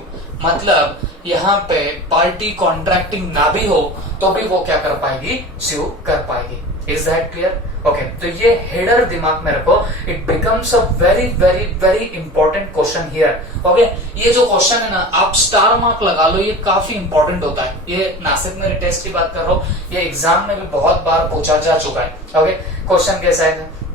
मतलब यहाँ पे पार्टी कॉन्ट्रैक्टिंग ना भी हो तो भी वो क्या कर पाएगी, स्यू कर पाएगी। Is that clear? ओके, तो ये हेडर दिमाग में रखो, it becomes a very very very important question here. Okay, ये जो क्वेश्चन है ना, आप स्टार मार्क लगा लो, ये काफी इंपॉर्टेंट होता है। ये नासिक मेरे टेस्ट की बात कर रहा हूं, ये एग्जाम में भी बहुत बार पूछा जा चुका है। ओके, क्वेश्चन कैसा है,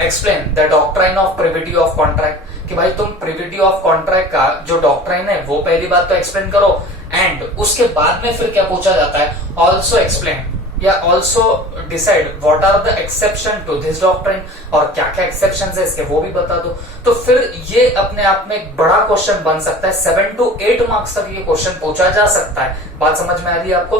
explain the doctrine of privity of contract, कि भाई तुम प्रिविटी ऑफ कॉन्ट्रैक्ट का जो डॉक्ट्राइन है वो पहली बात तो एक्सप्लेन करो, एंड उसके बाद में फिर क्या पूछा जाता है, ऑल्सो एक्सप्लेन या also decide what are the exception to this doctrine, और क्या क्या एक्सेप्शन है इसके वो भी बता दो। तो फिर ये अपने आप में एक बड़ा क्वेश्चन बन सकता है, 7 to 8 मार्क्स तक ये क्वेश्चन पूछा जा सकता है। बात समझ में आ रही है आपको?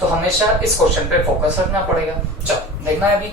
तो हमेशा इस क्वेश्चन पे फोकस रखना पड़ेगा। चलो देखना है अभी।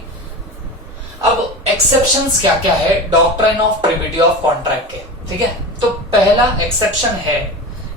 अब एक्सेप्शंस क्या क्या है doctrine of privity of contract के, ठीक है। तो पहला एक्सेप्शन है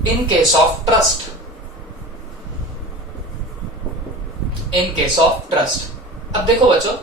in case of trust, in case of trust. अब देखो बच्चों,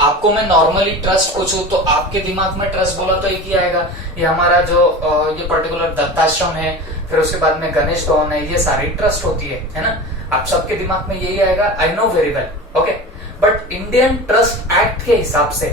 आपको मैं नॉर्मली ट्रस्ट पूछूं तो आपके दिमाग में ट्रस्ट बोला तो एक ही आएगा, ये हमारा जो ये पर्टिकुलर दत्ताश्रम है, फिर उसके बाद में गणेश भवन है, ये सारी ट्रस्ट होती है ना। आप सबके दिमाग में यही आएगा, I know very well. Okay, but Indian trust act के हिसाब से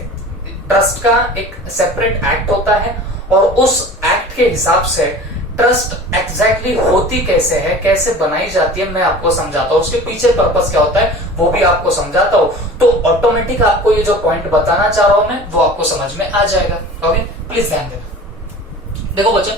ट्रस्ट का एक सेपरेट एक्ट होता है, और उस एक्ट के हिसाब से ट्रस्ट एग्जैक्टली होती कैसे है, कैसे बनाई जाती है, मैं आपको समझाता हूं। उसके पीछे पर्पस क्या होता है वो भी आपको समझाता हूं, तो ऑटोमेटिक आपको ये जो पॉइंट बताना चाह रहा हूं मैं वो आपको समझ में आ जाएगा। ओके, प्लीज ध्यान देना। देखो बच्चों,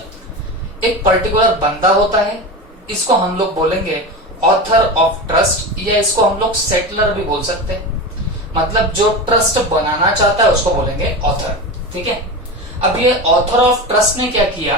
एक पर्टिकुलर बंदा होता है, इसको हम लोग बोलेंगे ऑथर ऑफ ट्रस्ट, या इसको हम लोग सेटलर भी बोल सकते हैं। मतलब जो ट्रस्ट बनाना चाहता है उसको बोलेंगे ऑथर, ठीक है। अब ये ऑथर ऑफ ट्रस्ट ने क्या किया,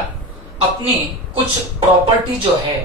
अपनी कुछ प्रॉपर्टी जो है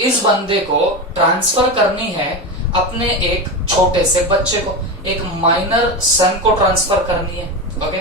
इस बंदे को ट्रांसफर करनी है अपने एक छोटे से बच्चे को, एक माइनर सन को ट्रांसफर करनी है। ओके,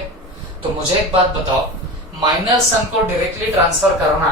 तो मुझे एक बात बताओ, माइनर सन को डायरेक्टली ट्रांसफर करना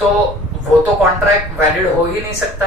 तो वो तो कॉन्ट्रैक्ट वैलिड हो ही नहीं सकता।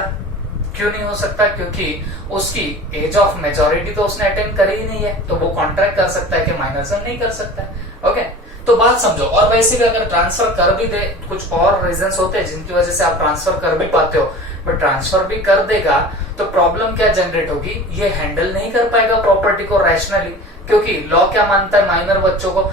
क्यों नहीं हो सकता? क्योंकि उसकी एज ऑफ मेजोरिटी तो उसने अटेंड करी ही नहीं है, तो वो कॉन्ट्रैक्ट कर सकता है कि माइनर सन नहीं कर सकता है। ओके, तो बात समझो। और वैसे भी अगर ट्रांसफर कर भी दे, कुछ और रीजंस होते हैं जिनकी वजह से आप ट्रांसफर कर भी पाते हो, बट ट्रांसफर भी कर देगा तो प्रॉब्लम क्या जनरेट होगी, ये हैंडल नहीं कर पाएगा प्रॉपर्टी को रैशनली, क्योंकि लॉ क्या मानता है, माइनर बच्चों को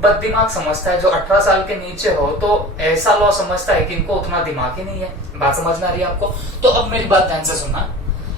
बददिमाग समझता है। जो 18 साल के नीचे हो तो ऐसा लॉ समझता है कि इनको उतना दिमाग ही नहीं है। बात समझ में आ रही है आपको? तो अब मेरी बात ध्यान से सुनना।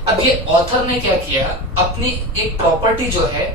अब ये ऑथर ने क्या किया, अपनी एक प्रॉपर्टी जो है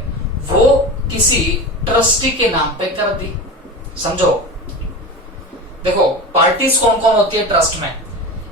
वो किसी ट्रस्टी के नाम पे कर दी। समझो, देखो पार्टीज कौन कौन होती है ट्रस्ट में,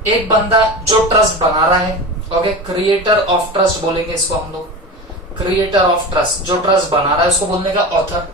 एक बंदा जो ट्रस्ट बना रहा है, ओके, क्रिएटर ऑफ ट्रस्ट बोलेंगे इसको हम लोग, क्रिएटर ऑफ ट्रस्ट, जो ट्रस्ट बना रहा है उसको बोलने का ऑथर।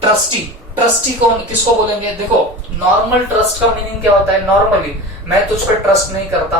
ट्रस्टी, ट्रस्टी कौन किसको बोलेंगे? देखो नॉर्मल ट्रस्ट का मीनिंग क्या होता है, नॉर्मली मैं तुझ पर ट्रस्ट नहीं करता,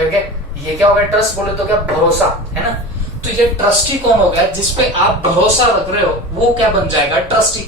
ओके, ये क्या हो गया, ट्रस्ट बोले तो क्या, भरोसा, है ना। तो ये ट्रस्टी कौन हो गया, जिसपे आप भरोसा रख रहे हो, वो क्या बन जाएगा, ट्रस्टी।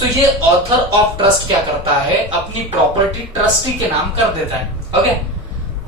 तो ये ऑथर ऑफ ट्रस्ट क्या करता है, अपनी प्रॉपर्टी ट्रस्टी के नाम कर देता है। ओके,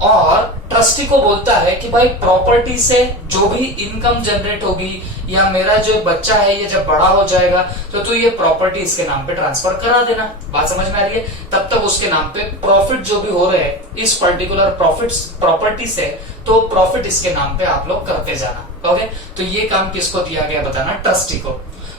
और ट्रस्टी को बोलता है कि भाई प्रॉपर्टी से जो भी इनकम जनरेट होगी, या मेरा जो बच्चा है ये जब बड़ा हो जाएगा तो तू ये प्रॉपर्टी इसके नाम पे ट्रांसफर करा देना। बात समझ में आ रही है? तब तक उसके नाम पे प्रॉफिट जो भी हो रहे हैं इस पर्टिकुलर प्रॉपर्टी से, तो प्रॉफिट इसके नाम पे आप लोग करते जाना। ओके, तो ये काम किसको दिया गया बताना, ट्रस्टी को।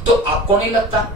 तो आपको नहीं लगता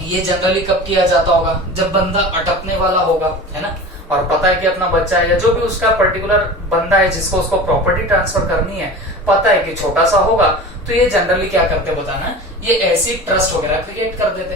ये जनरली कब किया जाता होगा, जब बंदा अटकने वाला होगा, है ना, और पता है कि अपना बच्चा है या जो भी उसका पर्टिकुलर बंदा है जिसको उसको प्रॉपर्टी ट्रांसफर करनी है, पता है कि छोटा सा होगा, तो ये जनरली क्या करते बताना, ये ऐसी ट्रस्ट वगैरह क्रिएट कर देते।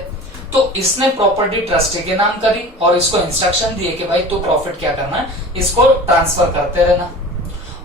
तो इसने प्रॉपर्टी ट्रस्टी के नाम करी और इसको इंस्ट्रक्शन दिए कि भाई तू प्रॉफिट क्या करना है, इसको ट्रांसफर करते रहना,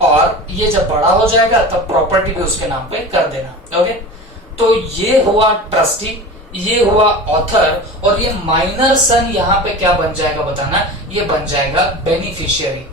और ये जब बड़ा हो जाएगा तब प्रॉपर्टी भी उसके नाम पे कर देना। ओके, तो ये हुआ ट्रस्टी, ये हुआ ऑथर, और ये माइनर सन यहाँ पे क्या बन जाएगा बताना, ये बन जाएगा बेनिफिशियरी।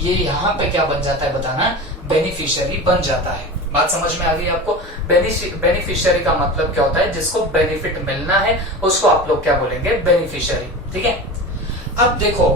ये यहाँ पे क्या बन जाता है बताना, बेनिफिशियरी बन जाता है। बात समझ में आ गई आपको? बेनिफिशियरी का मतलब क्या होता है, जिसको बेनिफिट मिलना है उसको आप लोग क्या बोलेंगे, बेनिफिशियरी, ठीक है। अब देखो,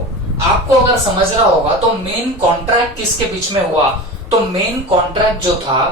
आपको अगर समझ रहा होगा तो मेन कॉन्ट्रैक्ट किसके बीच में हुआ, तो मेन कॉन्ट्रैक्ट जो था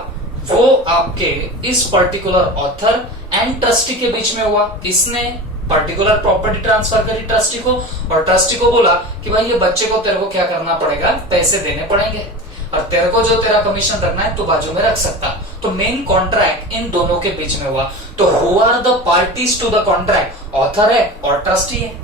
वो आपके इस पर्टिकुलर ऑथर एंड ट्रस्टी के बीच में हुआ। इसने पर्टिकुलर प्रॉपर्टी ट्रांसफर करी ट्रस्टी को, और ट्रस्टी को बोला कि भाई ये बच्चे को तेरे को क्या करना पड़ेगा, पैसे देने पड़ेंगे। और तेरे को जो तेरा कमीशन रखना है तो बाजू में रख सकता। तो मेन कॉन्ट्रैक्ट इन दोनों के बीच में हुआ। तो who are the parties to the contract? Author है और ट्रस्टी है।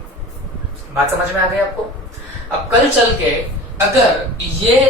बात समझ में आ गई आपको? अब कल चल के अगर ये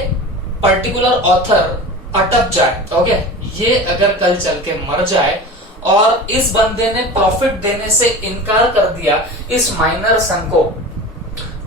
पर्टिकुलर ऑथर अटक जाए, ओके, ये अगर कल चल के मर जाए और इस बंदे ने प्रॉफिट देने से इनकार कर दिया इस माइनर सन को,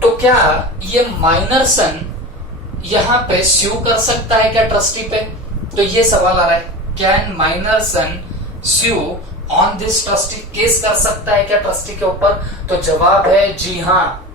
तो क्या ये माइनर सन यहां पे स्यू कर सकता है क्या ट्रस्टी पे? तो ये सवाल आ रहा है, can minor son sue on this trustee? Case कर सकता है क्या ट्रस्टी के ऊपर? तो जवाब है जी हाँ,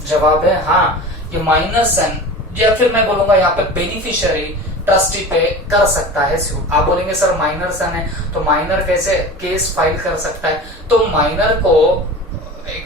जवाब है हाँ। ये माइनर सन या फिर मैं बोलूंगा यहाँ पे बेनिफिशियरी ट्रस्टी पे कर सकता है स्यू। आप बोलेंगे सर माइनर सन है तो माइनर कैसे केस फाइल कर सकता है? तो माइनर को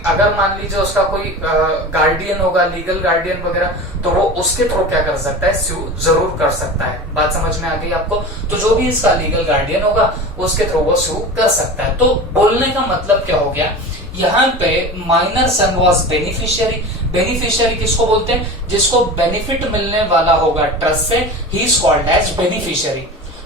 अगर मान लीजिए उसका कोई गार्डियन होगा, लीगल गार्डियन वगैरह, तो वो उसके थ्रू क्या कर सकता है? स्यू जरूर कर सकता है। बात समझ में आ गई आपको? तो जो भी इसका लीगल गार्डियन होगा उसके थ्रू वो स्यू कर सकता है। तो बोलने का मतलब क्या हो गया, यहाँ पे minor son was beneficiary. Beneficiary किसको बोलते हैं? जिसको बेनिफिट मिलने वाला होगा ट्रस्ट से, he is called as beneficiary.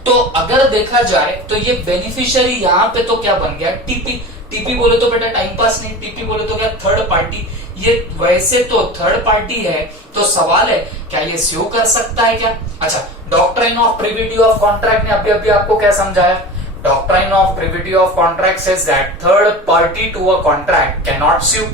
तो अगर देखा जाए तो ये बेनिफिशियरी यहाँ पे तो क्या बन गया? टीपी। टीपी बोले तो बेटा टाइम पास नहीं, टीपी बोले तो क्या? Third party. ये वैसे तो थर्ड पार्टी है, तो सवाल है क्या ये स्यू कर सकता है क्या? अच्छा, doctrine of privity of contract ने अभी आपको क्या समझाया? Doctrine of privity of contract says that third party to a contract cannot sue.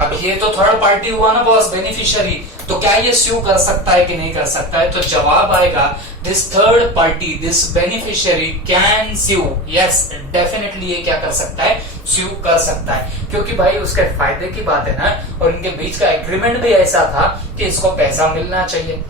अब ये तो थर्ड पार्टी हुआ ना बॉस, बेनिफिशियरी, तो क्या ये स्यू कर सकता है कि नहीं कर सकता है? तो जवाब आएगा this third party, this beneficiary can sue. Yes, definitely ये क्या कर सकता है? स्यू कर सकता है, क्योंकि भाई उसके फायदे की बात है ना, और इनके बीच का एग्रीमेंट भी ऐसा था कि इसको पैसा मिलना चाहिए।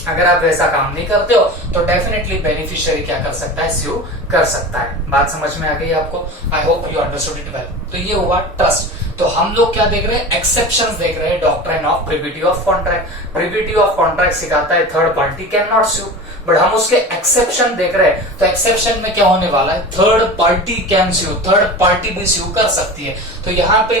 अगर आप वैसा काम नहीं करते हो तो डेफिनेटली बेनिफिशियरी क्या कर सकता है? स्यू कर सकता है। बात समझ में आ गई आपको? आई hope you understood it well. तो ये हुआ ट्रस्ट। तो हम लोग क्या देख रहे हैं? एक्सेप्शंस देख रहे हैं doctrine of privity of contract. Privity of contract सिखाता है third party can not sue, but हम उसके एक्सेप्शन देख रहे हैं। तो एक्सेप्शन में क्या होने वाला है? Third party can sue, third party भी स्यू कर सकती है। तो यहाँ पे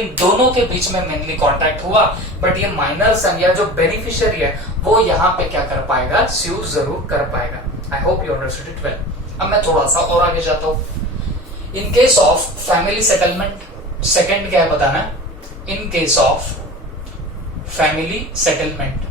इन दोनों के बीच में मेनली कॉन्ट्रैक्ट हुआ, बट ये माइनर सन या जो बेनिफिशियरी है वो यहाँ पे क्या कर पाएगा? स्यू जरूर कर पाएगा। आई hope you understood it well. अब मैं थोड़ा सा और आगे जाता हूं। In case of family settlement, second क्या है बताना? In case of family settlement,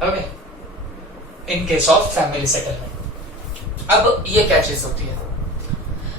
okay, in case of family settlement. अब ये क्या चीज होती है?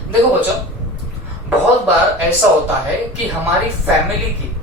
देखो बच्चों, बहुत बार ऐसा होता है कि हमारी फैमिली की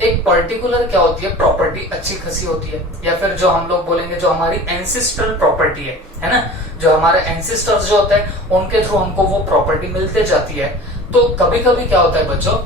एक पर्टिकुलर क्या होती है? प्रॉपर्टी अच्छी खासी होती है, या फिर जो हम लोग बोलेंगे जो हमारी एंसिस्ट्रल प्रॉपर्टी है ना, जो हमारे एंसिस्टर्स जो होते हैं उनके थ्रू हमको वो प्रॉपर्टी मिलते जाती है। तो कभी कभी क्या होता है बच्चों,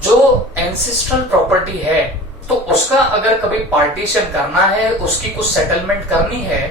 जो एंसिस्ट्रल प्रॉपर्टी है तो उसका अगर कभी पार्टीशन करना है, उसकी कुछ सेटलमेंट करनी है,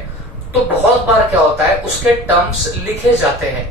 तो बहुत बार क्या होता है उसके टर्म्स लिखे जाते हैं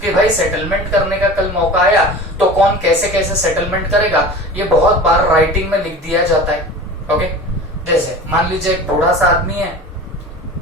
कि भाई सेटलमेंट करने का कल मौका आया तो कौन कैसे कैसे सेटलमेंट करेगा, ये बहुत बार राइटिंग में लिख दिया जाता है। ओके, जैसे मान लीजिए एक बूढ़ा सा आदमी है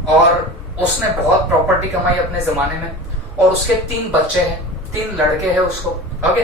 और उसने बहुत प्रॉपर्टी कमाई अपने जमाने में, और उसके 3 बच्चे हैं, 3 लड़के हैं उसको। ओके,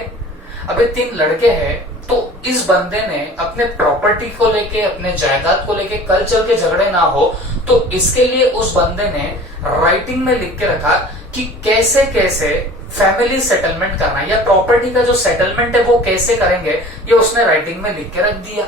अब ये 3 लड़के हैं, तो इस बंदे ने अपने प्रॉपर्टी को लेके, अपने जायदाद को लेके कल चल के झगड़े ना हो, तो इसके लिए उस बंदे ने राइटिंग में लिख के रखा कि कैसे कैसे फैमिली सेटलमेंट करना है, या प्रॉपर्टी का जो सेटलमेंट है वो कैसे करेंगे, ये उसने राइटिंग में लिख के रख दिया।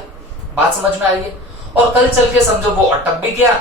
बात समझ में आई है? और कल चल के समझो वो अटक भी गया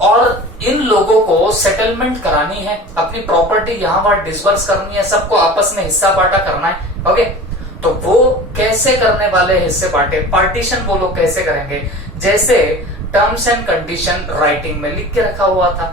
और इन लोगों को सेटलमेंट करानी है, अपनी प्रॉपर्टी यहाँ वहां डिस्बर्स करनी है, सबको आपस में हिस्सा बांटा करना है। ओके, तो वो कैसे करने वाले हिस्से बांटे, पार्टीशन वो लोग कैसे करेंगे, जैसे टर्म्स एंड कंडीशन राइटिंग में लिख के रखा हुआ था।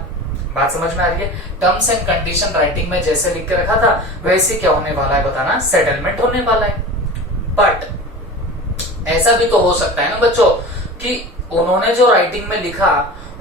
बात समझ में आ रही है? टर्म्स एंड कंडीशन राइटिंग में जैसे लिख के रखा था वैसे क्या होने वाला है बताना? सेटलमेंट होने वाला है। बट ऐसा भी तो हो सकता है ना बच्चों कि उन्होंने जो राइटिंग में लिखा,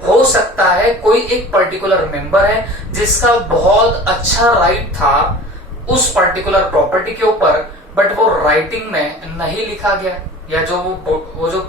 हो सकता है कोई एक पर्टिकुलर मेंबर है जिसका बहुत अच्छा राइट था उस पर्टिकुलर प्रॉपर्टी के ऊपर, बट वो राइटिंग में नहीं लिखा गया, या जो वो जो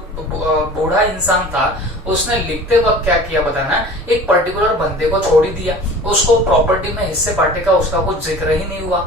बूढ़ा इंसान था उसने लिखते वक्त क्या किया बताना? एक पर्टिकुलर बंदे को छोड़ ही दिया, उसको प्रॉपर्टी में हिस्से बांटे का उसका कुछ जिक्र ही नहीं हुआ।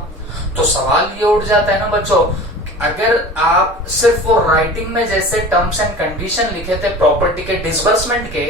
तो सवाल ये उठ जाता है ना बच्चों, अगर आप सिर्फ वो राइटिंग में जैसे टर्म्स एंड कंडीशन लिखे थे प्रॉपर्टी के डिसबर्समेंट के,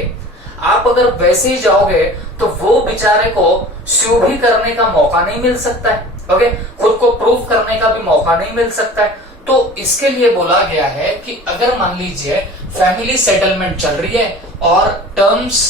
आप अगर वैसे ही जाओगे तो वो बेचारे को स्यू भी करने का मौका नहीं मिल सकता है। ओके, खुद को प्रूव करने का भी मौका नहीं मिल सकता है। तो इसके लिए बोला गया है कि अगर मान लीजिए फैमिली सेटलमेंट चल रही है और terms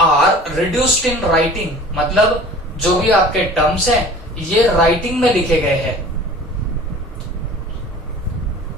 are reduced in writing, मतलब जो भी आपके टर्म्स हैं ये राइटिंग में लिखे गए हैं।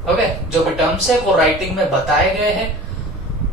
ओके, जो भी टर्म्स है वो राइटिंग में बताए गए हैं,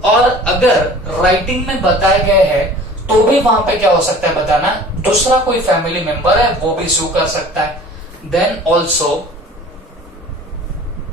और अगर राइटिंग में बताए गए हैं तो भी वहां पे क्या हो सकता है बताना, दूसरा कोई फैमिली मेंबर है वो भी सू कर सकता है। Then also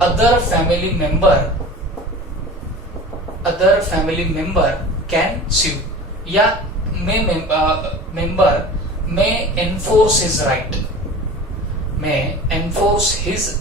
other family member can sue, या मेंबर में एनफोर्स हिज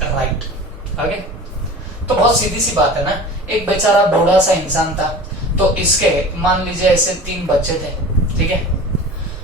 राइट। ओके, तो बहुत सीधी सी बात है ना, एक बेचारा बूढ़ा सा इंसान था, तो इसके मान लीजिए ऐसे 3 बच्चे थे, ठीक है।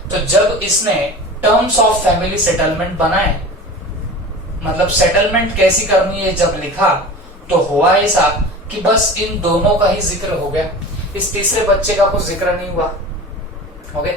तो जब इसने टर्म्स ऑफ फैमिली सेटलमेंट बनाए, मतलब सेटलमेंट कैसी करनी है जब लिखा, तो हुआ ऐसा कि बस इन दोनों का ही जिक्र हो गया, इस तीसरे बच्चे का कुछ जिक्र नहीं हुआ। ओके,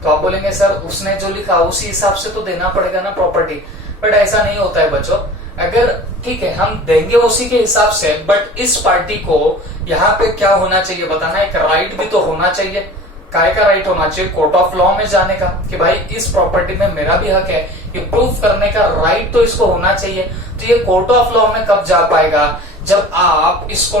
तो आप बोलेंगे सर उसने जो लिखा उसी हिसाब से तो देना पड़ेगा ना प्रॉपर्टी, बट ऐसा नहीं होता है बच्चों। अगर ठीक है हम देंगे उसी के हिसाब से, बट इस पार्टी को यहाँ पे क्या होना चाहिए बताना, एक राइट भी तो होना चाहिए। काय का राइट होना चाहिए? कोर्ट ऑफ लॉ में जाने का, कि भाई इस प्रॉपर्टी में मेरा भी हक है, ये प्रूफ करने का राइट तो इसको होना चाहिए। तो ये कोर्ट ऑफ लॉ में कब जा पाएगा? जब आप इसको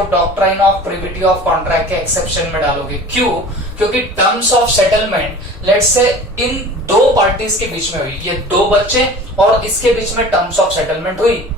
doctrine of privity of contract के एक्सेप्शन में डालोगे। क्यों? क्योंकि terms of settlement let's say in 2 parties के बीच में हुई, ये 2 बच्चे और इसके बीच में टर्म्स ऑफ सेटलमेंट हुई,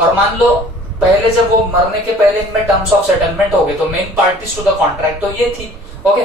और मान लो पहले जब वो मरने के पहले इनमें टर्म्स ऑफ सेटलमेंट हो गए, तो main parties to the contract तो ये थी। ओके,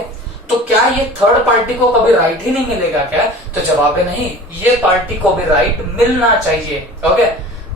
तो क्या ये थर्ड पार्टी को कभी राइट ही नहीं मिलेगा क्या? तो जवाब है नहीं, ये पार्टी को भी राइट मिलना चाहिए। ओके,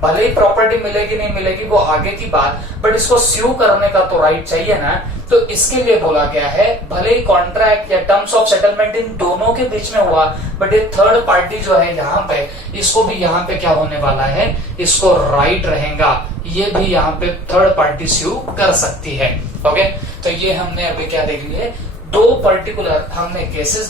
भले ही प्रॉपर्टी मिलेगी नहीं मिलेगी वो आगे की बात, बट इसको स्यू करने का तो राइट चाहिए ना। तो इसके लिए बोला गया है भले ही कॉन्ट्रैक्ट या टर्म्स ऑफ सेटलमेंट इन दोनों के बीच में हुआ, बट ये थर्ड पार्टी जो है यहाँ पे, इसको भी यहाँ पे क्या होने वाला है, इसको राइट रहेगा, ये भी यहाँ पे थर्ड पार्टी स्यू कर सकती है। ओके, तो ये हमने अभी क्या देख लिए, 2 पर्टिकुलर हमने केसेस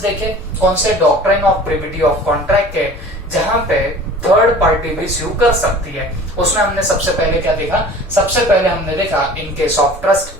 देखे, कौन से? Doctrine of privity of contract के, जहां पे थर्ड पार्टी भी स्यू कर सकती है। उसमें हमने सबसे पहले क्या देखा? सबसे पहले हमने देखा इन केस ऑफ ट्रस्ट।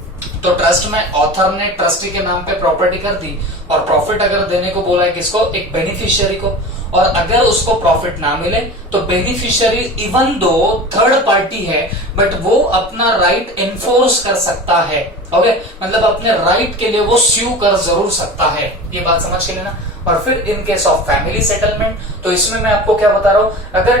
तो ट्रस्ट में ऑथर ने ट्रस्टी के नाम पे प्रॉपर्टी कर दी, और प्रॉफिट अगर देने को बोला है किसको? एक बेनिफिशियरी को, और अगर उसको प्रॉफिट ना मिले तो beneficiary even though third party है, बट वो अपना राइट एनफोर्स कर सकता है। ओके, मतलब अपने राइट के लिए वो स्यू कर जरूर सकता है। ये बात समझ के लेना। और फिर in case of family settlement, तो इसमें मैं आपको क्या बता रहा हूं, अगर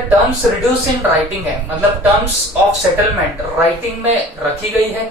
टर्म्स रिड्यूस इन राइटिंग है, मतलब टर्म्स ऑफ सेटलमेंट राइटिंग में रखी गई है,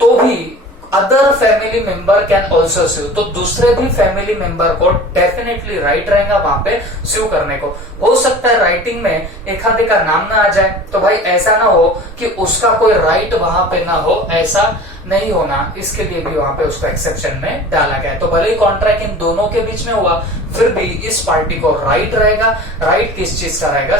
तो भी other family member can also sue, तो दूसरे भी फैमिली मेंबर को डेफिनेटली राइट रहेगा वहां पे स्यू करने को। हो सकता है राइटिंग में एक आधे का नाम ना आ जाए, तो भाई ऐसा ना हो कि उसका कोई राइट वहां पे ना हो, ऐसा नहीं होना, इसके लिए भी वहां पे उसको एक्सेप्शन में डाला गया है। तो भले ही कॉन्ट्रैक्ट इन दोनों के बीच में हुआ, फिर भी इस पार्टी को राइट रहेगा। राइट किस चीज का रहेगा?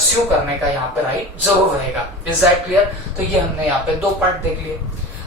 स्यू करने का यहाँ पे राइट जरूर रहेगा। Is that clear? तो ये हमने यहाँ पे 2 पार्ट देख लिए।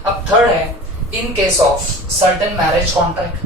अब थर्ड है in case of certain marriage contract.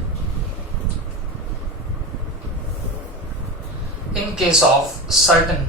In case of certain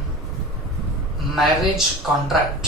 marriage contract,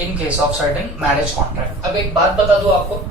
in case of certain marriage contract. अब एक बात बता दूं आपको,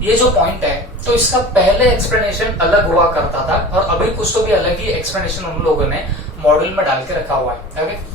ये जो पॉइंट है तो इसका पहले एक्सप्लेनेशन अलग हुआ करता था, और अभी कुछ तो भी अलग ही एक्सप्लेनेशन उन लोगों ने मॉड्यूल में डाल के रखा हुआ है। ओके,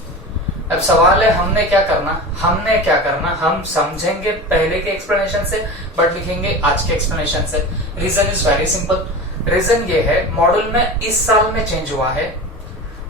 अब सवाल है हमने क्या करना, हम समझेंगे पहले के एक्सप्लेनेशन से, बट लिखेंगे आज के एक्सप्लेनेशन से। Reason is very simple. Reason ये है, मॉड्यूल में इस साल में चेंज हुआ है,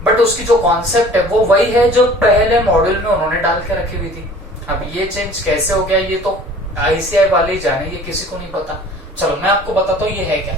बट उसकी जो कॉन्सेप्ट है वो वही है जो पहले मॉड्यूल में उन्होंने डाल के रखी हुई थी। अब ये चेंज कैसे हो गया ये तो आईसीआई वाले ही जाने, ये किसी को नहीं पता। चलो मैं आपको बताता हूँ ये है क्या।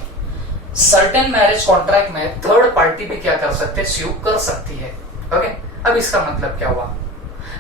सर्टेन मैरिज कॉन्ट्रैक्ट में थर्ड पार्टी भी क्या कर सकते हैं? स्यू कर सकती है। ओके, अब इसका मतलब क्या हुआ?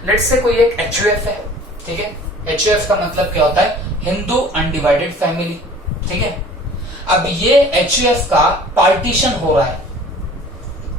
लेट्स से कोई एक एचयूएफ है, ठीक है। एचयूएफ का मतलब क्या होता है? हिंदू अनडिवाइडेड फैमिली, ठीक है। अब ये एचयूएफ का पार्टीशन हो रहा है,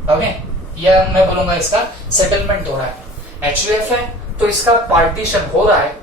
ओके, या मैं बोलूंगा इसका सेटलमेंट हो रहा है। एचयूएफ है तो इसका पार्टीशन हो रहा है,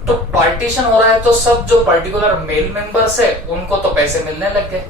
तो पार्टीशन हो रहा है तो सब जो पर्टिकुलर मेल मेंबर्स है उनको तो पैसे मिलने लग गए।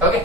ओके,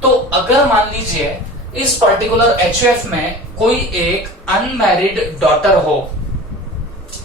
तो अगर मान लीजिए इस पर्टिकुलर एचयूएफ में कोई एक अनमैरिड डॉटर हो,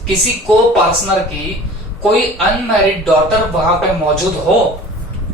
किसी को पार्टनर की कोई अनमैरिड डॉटर वहां पे मौजूद हो,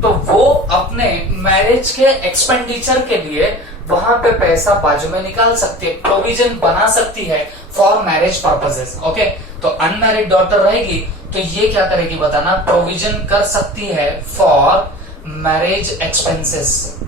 तो वो अपने मैरिज के एक्सपेंडिचर के लिए वहां पे पैसा बाजू में निकाल सकती है, प्रोविजन बना सकती है फॉर मैरिज पर्पसेस। ओके, तो अनमैरिड डॉटर रहेगी तो ये क्या करेगी बताना, प्रोविजन कर सकती है फॉर मैरिज एक्सपेंसेस।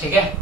ठीक है,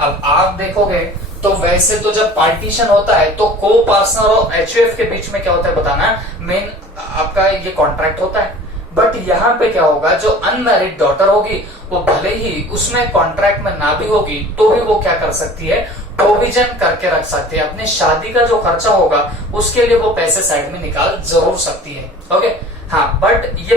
अब आप देखोगे तो वैसे तो जब पार्टीशन होता है तो को पार्टनर और एचयूएफ के बीच में क्या होता है बताना, मेन आपका ये कॉन्ट्रैक्ट होता है। बट यहाँ पे क्या होगा, जो अनमैरिड डॉटर होगी वो भले ही उसमें कॉन्ट्रैक्ट में ना भी होगी तो भी वो क्या कर सकती है, प्रोविजन करके रख सकती है, अपने शादी का जो खर्चा होगा उसके लिए वो पैसे साइड में निकाल जरूर सकती है। ओके, हाँ, बट ये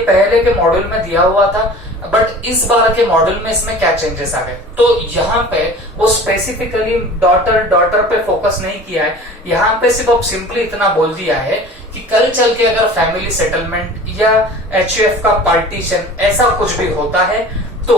पहले के मॉड्यूल में दिया हुआ था, बट इस बार के मॉड्यूल में इसमें क्या चेंजेस आ गए, तो यहाँ पे वो स्पेसिफिकली डॉटर पे फोकस नहीं किया है। यहाँ पे सिर्फ अब सिंपली इतना बोल दिया है कि कल चल के अगर फैमिली सेटलमेंट या एचयूएफ का पार्टीशन ऐसा कुछ भी होता है तो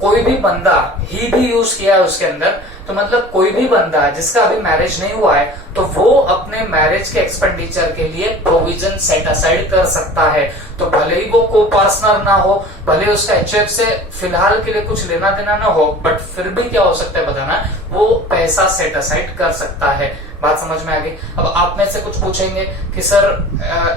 कोई भी बंदा ही भी यूज किया है उसके अंदर, तो मतलब कोई भी बंदा जिसका अभी मैरिज नहीं हुआ है तो वो अपने मैरिज के एक्सपेंडिचर के लिए प्रोविजन सेट असाइड कर सकता है। तो भले ही वो को पार्टनर ना हो, भले उसका एचएफ से फिलहाल के लिए कुछ लेना देना ना हो, बट फिर भी क्या हो सकता है बताना, वो पैसा सेट असाइड कर सकता है। बात समझ में आ गई। अब आप में से कुछ पूछेंगे कि सर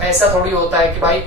ऐसा थोड़ी होता है कि भाई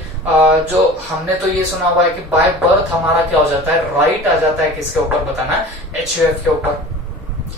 जो हमने तो ये सुना हुआ है कि बाय बर्थ हमारा क्या हो जाता है, राइट आ जाता है किसके ऊपर बताना, एचयूएफ के ऊपर,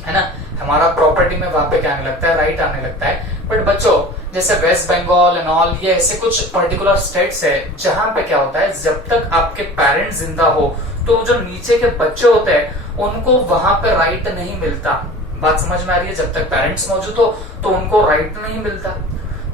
है ना, हमारा प्रॉपर्टी में वहां पे क्या आने लगता है, राइट आने लगता है। बट बच्चों जैसे वेस्ट बंगाल एंड ऑल, ये ऐसे कुछ पर्टिकुलर स्टेट्स है जहां पे क्या होता है, जब तक आपके पेरेंट्स जिंदा हो तो जो नीचे के बच्चे होते हैं उनको वहां पे राइट नहीं मिलता। बात समझ में आ रही है, जब तक पेरेंट्स मौजूद हो तो उनको राइट नहीं मिलता।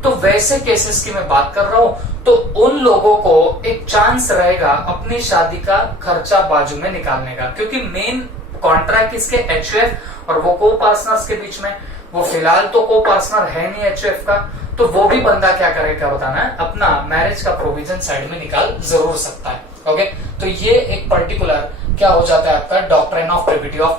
तो वैसे केसेस की मैं बात कर रहा हूं, तो उन लोगों को एक चांस रहेगा अपनी शादी का खर्चा बाजू में निकालने का, क्योंकि मेन कॉन्ट्रैक्ट किसके, एचयूएफ और वो को पार्टनर्स के बीच में, वो फिलहाल तो को पार्टनर है नहीं एचयूएफ का, तो वो भी बंदा क्या करेगा बताना है, अपना मैरिज का प्रोविजन साइड में निकाल जरूर सकता है। ओके, तो ये एक पर्टिकुलर क्या हो जाता है आपका doctrine of privity of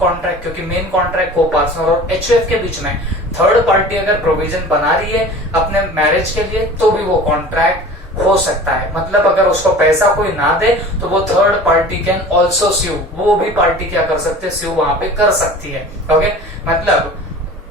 contract, क्योंकि मेन कॉन्ट्रैक्ट को पार्टनर और एचयूएफ के बीच में, थर्ड पार्टी अगर प्रोविजन बना रही है अपने मैरिज के लिए तो भी वो कॉन्ट्रैक्ट हो सकता है। मतलब अगर उसको पैसा कोई ना दे तो वो थर्ड पार्टी कैन ऑल्सो स्यू, वो भी पार्टी क्या कर सकते हैं, स्यू वहां पे कर सकती है। ओके, मतलब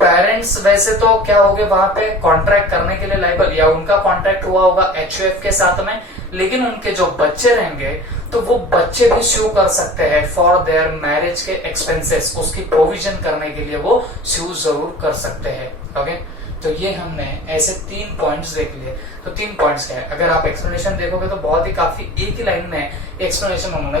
पेरेंट्स वैसे तो क्या हो गए वहां पे कॉन्ट्रैक्ट करने के लिए लाइबल, या उनका कॉन्ट्रैक्ट हुआ होगा एचयूएफ के साथ में, लेकिन उनके जो बच्चे रहेंगे तो वो बच्चे भी स्यू कर सकते हैं फॉर देयर मैरिज के एक्सपेंसेस, उसकी प्रोविजन करने के लिए वो स्यू जरूर कर सकते हैं। ओके, तो ये हमने ऐसे 3 पॉइंट्स देख लिए। तो 3 पॉइंट्स क्या है, अगर आप एक्सप्लेनेशन देखोगे तो बहुत ही काफी एक ही लाइन में एक्सप्लेनेशन उन्होंने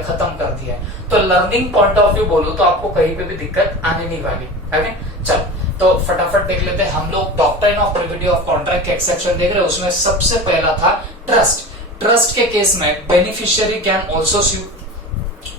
खत्म कर दिया है। तो लर्निंग पॉइंट ऑफ व्यू बोलो तो आपको कहीं पे भी दिक्कत आने नहीं वाली। ओके, चल तो फटाफट देख लेते हैं हम लोग doctrine of privity of contract के एक्सेप्शन देख रहे हैं। उसमें सबसे पहला था ट्रस्ट। ट्रस्ट के केस में बेनिफिशियरी कैन ऑल्सो स्यू।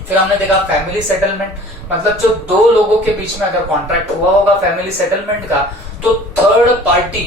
फिर हमने देखा फैमिली सेटलमेंट, मतलब जो दो लोगों के बीच में अगर कॉन्ट्रैक्ट हुआ होगा फैमिली सेटलमेंट का, तो थर्ड पार्टी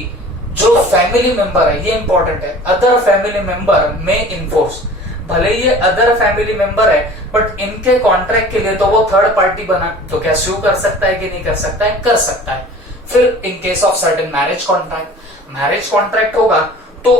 जो फैमिली मेंबर है, ये इंपॉर्टेंट है, अदर फैमिली मेंबर में इन्फोर्स, भले ये अदर फैमिली मेंबर है बट इनके कॉन्ट्रैक्ट के लिए तो वो थर्ड पार्टी बना, तो क्या स्यू कर सकता है कि नहीं कर सकता है, कर सकता है। फिर in case of certain marriage contract होगा तो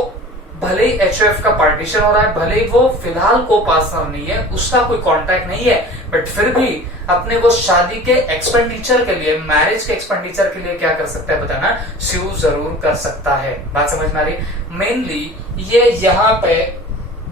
भले ही एचयूएफ का पार्टीशन हो रहा है, भले ही वो फिलहाल को पार्टनर नहीं है, उसका कोई कॉन्ट्रैक्ट नहीं है, बट फिर भी अपने वो शादी के एक्सपेंडिचर के लिए, मैरिज के एक्सपेंडिचर के लिए क्या कर सकता है बताना, स्यू जरूर कर सकता है। बात समझ में आ रही। मेनली ये यहाँ पे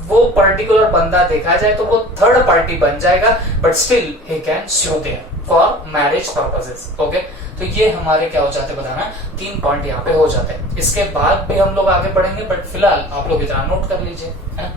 वो पर्टिकुलर बंदा देखा जाए तो वो थर्ड पार्टी बन जाएगा, but still he can sue there for marriage purposes. Okay, तो ये हमारे क्या हो जाते बताना, 3 पॉइंट यहाँ पे हो जाते हैं। इसके बाद भी हम लोग आगे बढ़ेंगे, बट फिलहाल आप लोग इतना नोट कर लीजिए, है ना।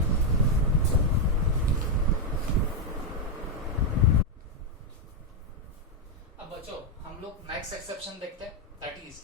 अब बच्चों हम लोग नेक्स्ट एक्सेप्शन देखते हैं, that is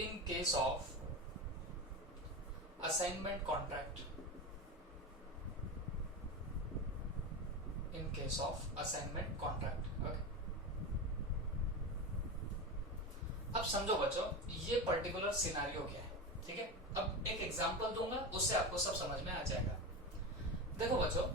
in case of assignment contract. In case of assignment contract, okay. अब समझो बच्चों, ये पर्टिकुलर सिनारियो क्या है, ठीक है। अब एक एग्जांपल दूंगा, उससे आपको सब समझ में आ जाएगा। देखो बच्चों,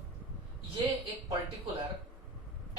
ये एक पर्टिकुलर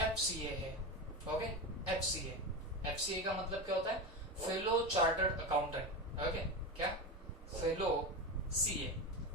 एफसीए है, ओके। एफसीए का मतलब क्या होता है? Fellow chartered accountant, okay. क्या? Fellow CA,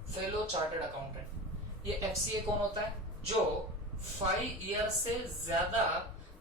fellow chartered accountant. ये एफसीए कौन होता है? जो 5 ईयर से ज्यादा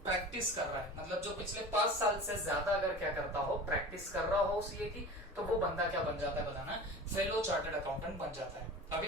प्रैक्टिस कर रहा है, मतलब जो पिछले 5 साल से ज्यादा अगर क्या करता हो, प्रैक्टिस कर रहा हो सीए की, तो वो बंदा क्या बन जाता है बताना? फेलो चार्टर्ड अकाउंटेंट बन जाता है, ओके।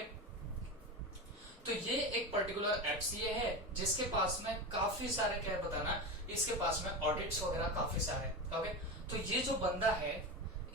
तो ये एक पर्टिकुलर एफसीए है जिसके पास में काफी सारे, क्या है बताना, इसके पास में ऑडिट्स वगैरह काफी सारे, ओके। तो ये जो बंदा है,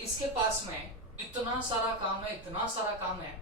इसके पास में इतना सारा काम है, इतना सारा काम है,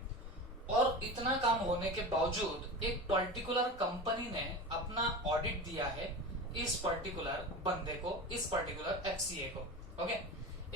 और इतना काम होने के बावजूद एक पर्टिकुलर कंपनी ने अपना ऑडिट दिया है इस पर्टिकुलर बंदे को, इस पर्टिकुलर एफसीए को, ओके।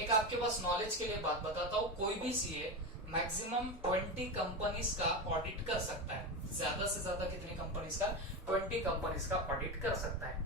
एक आपके पास नॉलेज के लिए बात बताता हूं, कोई भी सीए मैक्सिमम 20 कंपनीज का ऑडिट कर सकता है। ज्यादा से ज्यादा कितनी कंपनीज का? 20 कंपनीज का ऑडिट कर सकता है।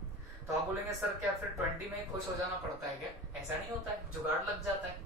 तो आप बोलेंगे सर क्या फिर 20 में ही खुश हो जाना पड़ता है क्या? ऐसा नहीं होता है, जुगाड़ लग जाता है।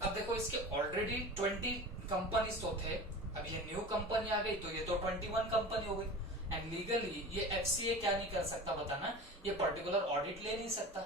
अब देखो, इसके ऑलरेडी 20 कंपनीज तो थे, अब ये न्यू कंपनी आ गई तो ये तो 21 कंपनी हो गई। एंड लीगली ये एफसीए क्या नहीं कर सकता बताना? ये पर्टिकुलर ऑडिट ले नहीं सकता।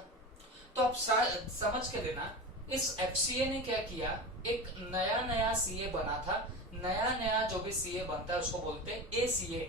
तो आप समझ के लेना, इस एफसीए ने क्या किया, एक नया सीए बना था। नया जो भी सीए बनता है उसको बोलते हैं एसीए।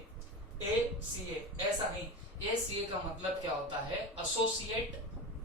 ऐसा नहीं, एसीए का मतलब क्या होता है? Associate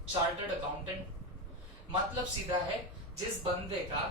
chartered accountant. मतलब सीधा है, जिस बंदे का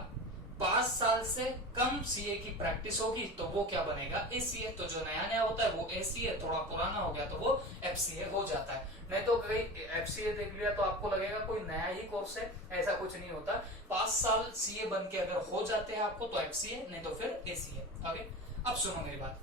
5 साल से कम सीए की प्रैक्टिस होगी तो वो क्या बनेगा? एसीए। तो जो नया होता है वो एसीए, थोड़ा पुराना हो गया तो वो एफसीए हो जाता है। नहीं तो कहीं एफसीए देख लिया तो आपको लगेगा कोई नया ही कोर्स है, ऐसा कुछ नहीं होता। 5 साल सीए बन के अगर हो जाते हैं आपको तो एफसीए, नहीं तो फिर एसीए, ओके। अब सुनो मेरी बात।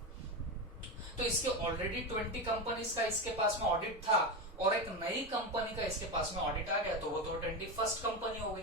तो इसके ऑलरेडी 20 कंपनीज का इसके पास में ऑडिट था, और एक नई कंपनी का इसके पास में ऑडिट आ गया तो वो तो 21st कंपनी हो गई।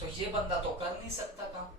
तो ये बंदा तो कर नहीं सकता काम।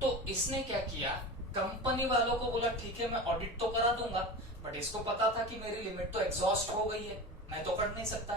तो इसने क्या किया, कंपनी वालों को बोला ठीक है मैं ऑडिट तो करा दूंगा, बट इसको पता था कि मेरी लिमिट तो एग्जॉस्ट हो गई है, मैं तो कर नहीं सकता।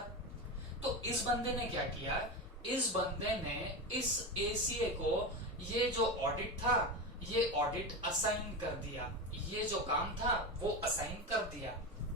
तो इस बंदे ने क्या किया, इस बंदे ने इस एसीए को ये जो ऑडिट था, ये ऑडिट असाइन कर दिया। ये जो काम था वो असाइन कर दिया।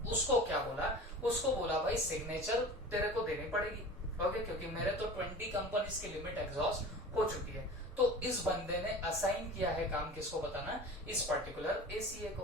उसको क्या बोला? उसको बोला भाई सिग्नेचर तेरे को देनी पड़ेगी, ओके, क्योंकि मेरे तो 20 कंपनीज की लिमिट एग्जॉस्ट हो चुकी है। तो इस बंदे ने असाइन किया है काम, किसको बताना? इस पर्टिकुलर एसीए को।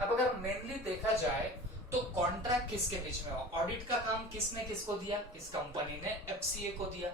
अब अगर मेनली देखा जाए तो कॉन्ट्रैक्ट किसके बीच में हो? ऑडिट का काम किसने किसको दिया? इस कंपनी ने एफसीए को दिया।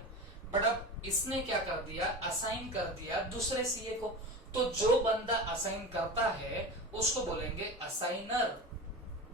बट अब इसने क्या कर दिया, असाइन कर दिया दूसरे सीए को। तो जो बंदा असाइन करता है उसको बोलेंगे असाइनर।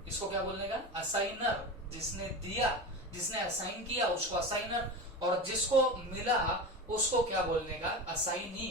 इसको क्या बोलने का? असाइनर। जिसने दिया, जिसने असाइन किया उसको असाइनर, और जिसको मिला उसको क्या बोलने का? असाइनी।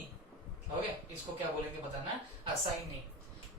ओके, इसको क्या बोलेंगे बताना? असाइनी।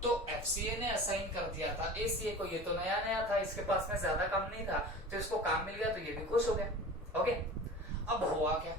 तो एफसीए ने असाइन कर दिया था एसीए को, ये तो नया था, इसके पास में ज्यादा काम नहीं था, तो इसको काम मिल गया तो ये भी खुश हो गया। ओके, अब हुआ क्या,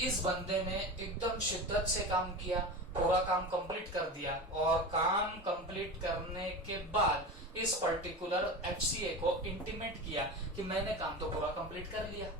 इस बंदे ने एकदम शिद्दत से काम किया, पूरा काम कंप्लीट कर दिया, और काम कंप्लीट करने के बाद इस पर्टिकुलर एफसीए को इंटीमेट किया कि मैंने काम तो पूरा कंप्लीट कर लिया।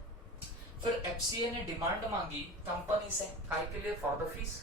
फिर एफसीए ने डिमांड मांगी कंपनी से, काय के लिए? For the fees.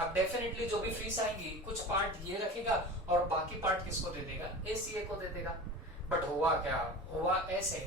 अब डेफिनेटली जो भी फीस आएंगी कुछ पार्ट ये रखेगा और बाकी पार्ट किसको दे देगा? एसीए को दे देगा। बट हुआ क्या, हुआ ऐसे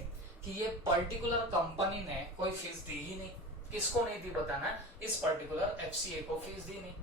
कि ये पर्टिकुलर कंपनी ने कोई फीस दी ही नहीं। किसको नहीं दी बताना? इस पर्टिकुलर एफसीए को फीस दी नहीं।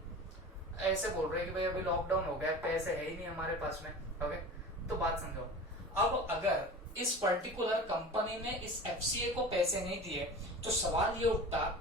ऐसे बोल रहे कि भाई अभी लॉकडाउन हो गया, पैसे है ही नहीं हमारे पास में। ओके, तो बात समझो। अब अगर इस पर्टिकुलर कंपनी ने इस एफसीए को पैसे नहीं दिए तो सवाल ये उठता,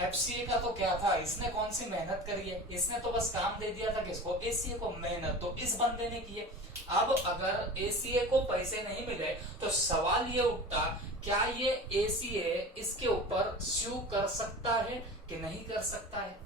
एफसीए का तो क्या था, इसने कौन सी मेहनत करी है, इसने तो बस काम दे दिया था किसको? एसीए को। मेहनत तो इस बंदे ने की है। अब अगर एसीए को पैसे नहीं मिले तो सवाल ये उठता, क्या ये एसीए इसके ऊपर स्यू कर सकता है कि नहीं कर सकता है?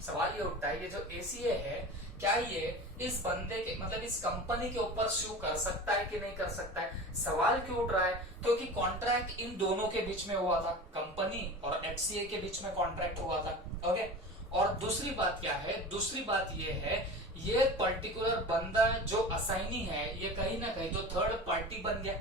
सवाल ये उठता है, ये जो एसीए है क्या ये इस बंदे के, मतलब इस कंपनी के ऊपर स्यू कर सकता है कि नहीं कर सकता है? सवाल क्यों उठ रहा है? क्योंकि कॉन्ट्रैक्ट इन दोनों के बीच में हुआ था, कंपनी और एफसीए के बीच में कॉन्ट्रैक्ट हुआ था। ओके, और दूसरी बात क्या है? दूसरी बात ये है, ये पर्टिकुलर बंदा जो असाइनी है ये कहीं ना कहीं तो थर्ड पार्टी बन गया।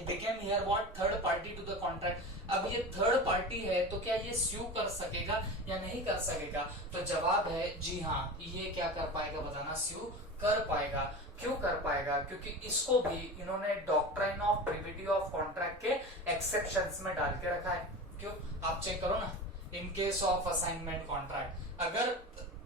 he became here what third party to the contract. अब ये थर्ड पार्टी है तो क्या ये स्यू कर सकेगा या नहीं कर सकेगा? तो जवाब है जी हाँ, ये क्या कर पाएगा बताना, स्यू कर पाएगा। क्यों कर पाएगा? क्योंकि इसको भी इन्होंने doctrine of privity of contract के एक्सेप्शंस में डाल के रखा है। क्यों? आप चेक करो ना, in case of assignment contract, अगर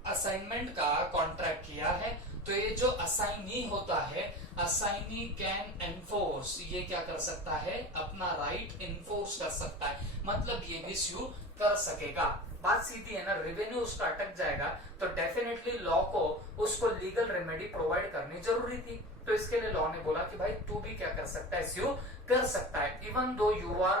असाइनमेंट का कॉन्ट्रैक्ट किया है तो ये जो असाइनी होता है, असाइनी कैन एनफोर्स, ये क्या कर सकता है, अपना राइट एनफोर्स कर सकता है, मतलब ये भी स्यू कर सकेगा। बात सीधी है ना, रेवेन्यू उसका अटक जाएगा तो डेफिनेटली लॉ को उसको लीगल रेमेडी प्रोवाइड करनी जरूरी थी। तो इसके लिए लॉ ने बोला कि भाई तू भी क्या कर सकता है, स्यू कर सकता है, even though you are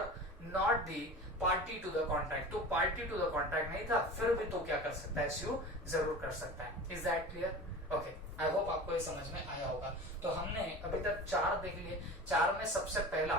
not the party to the contract. तो पार्टी टू द कॉन्ट्रैक्ट नहीं था, फिर भी तो क्या कर सकता है, स्यू जरूर कर सकता है। Is that clear? Okay, I hope आपको ये समझ में आया होगा। तो हमने अभी तक 4 देख लिए। 4 में सबसे पहला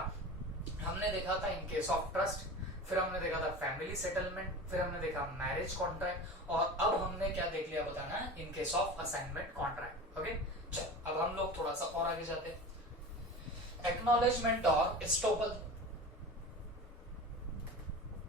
हमने देखा था इन केस ऑफ ट्रस्ट, फिर हमने देखा था फैमिली सेटलमेंट, फिर हमने देखा मैरिज कॉन्ट्रैक्ट, और अब हमने क्या देख लिया बताना, in case of assignment contract. Okay, चलो अब हम लोग थोड़ा सा और आगे जाते हैं। एक्नॉलेजमेंट और एस्टोपल।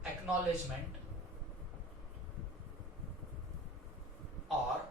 एक्नॉलेजमेंट और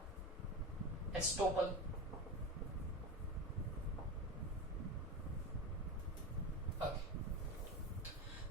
एस्टोपल।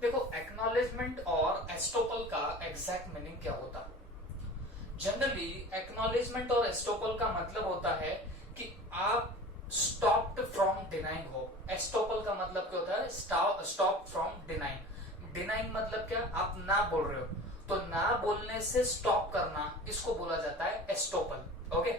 देखो, एक्नॉलेजमेंट और एस्टोपल का एग्जैक्ट मीनिंग क्या होता? जनरली एक्नॉलेजमेंट और एस्टोपल का मतलब होता है कि आप स्टॉप्ड फ्रॉम डिनाइंग हो। एस्टोपल का मतलब क्या होता है, स्टॉप फ्रॉम डिनाइंग। डिनाइंग मतलब क्या, आप ना बोल रहे हो, तो ना बोलने से स्टॉप करना, इसको बोला जाता है estoppel. Okay,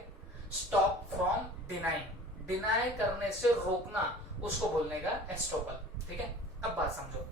stop from denying, deny करने से रोकना, उसको बोलने का एस्टोपल। ठीक है, अब बात समझो,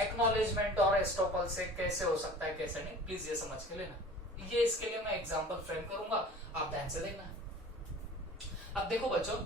एक्नॉलेजमेंट और एस्टोपल से कैसे हो सकता है, कैसे नहीं, प्लीज ये समझ के लेना। ये इसके लिए मैं एग्जांपल फ्रेम करूंगा, आप ध्यान से देखना। अब देखो बच्चों,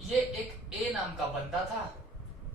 ये एक ए नाम का बंदा था।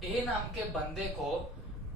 ए नाम के बंदे को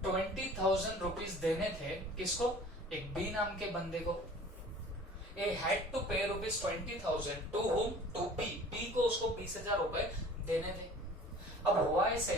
20,000 रुपीज देने थे। किसको? एक बी नाम के बंदे को। ए हैड टू पे ₹20,000 to whom, to be. B को उसको 20,000 रुपए देने थे। अब हुआ ऐसे,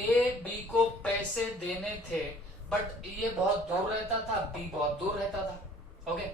ए बी को पैसे देने थे, बट ये बहुत दूर रहता था, बी बहुत दूर रहता था। ओके,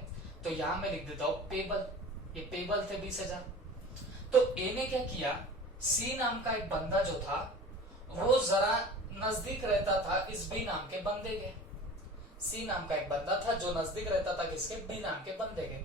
तो यहां मैं लिख देता हूं पेबल। ये पेबल थे 20,000। तो ए ने क्या किया, सी नाम का एक बंदा जो था वो जरा नजदीक रहता था इस बी नाम के बंदे के। सी नाम का एक बंदा था जो नजदीक रहता था किसके, बी नाम के बंदे के।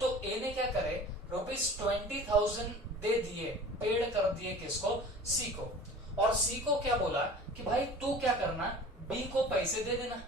तो ए ने क्या करे, ₹20,000 दे दिए, पेड कर दिए किसको, सी को। और सी को क्या बोला कि भाई तू क्या करना, बी को पैसे दे देना।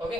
ओके,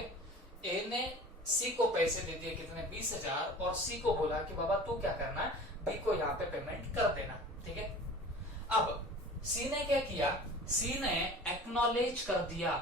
ए ने सी को पैसे दे दिए, कितने, 20,000, और सी को बोला कि बाबा तू क्या करना, बी को यहाँ पे पेमेंट कर देना। ठीक है, अब सी ने क्या किया, सी ने एक्नॉलेज कर दिया।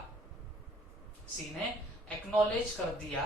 सी ने एक्नॉलेज कर दिया,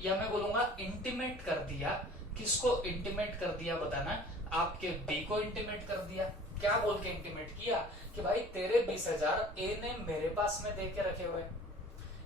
या मैं बोलूंगा इंटीमेट कर दिया। किसको इंटीमेट कर दिया बताना, आपके बी को इंटीमेट कर दिया। क्या बोल के इंटीमेट किया कि भाई तेरे 20,000 ए ने मेरे पास में दे के रखे हुए,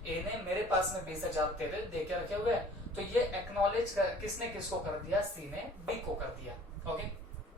ए ने मेरे पास में 20,000 तेरे दे के रखे हुए। तो ये एक्नॉलेज किसने किसको कर दिया, सी ने बी को कर दिया। ओके,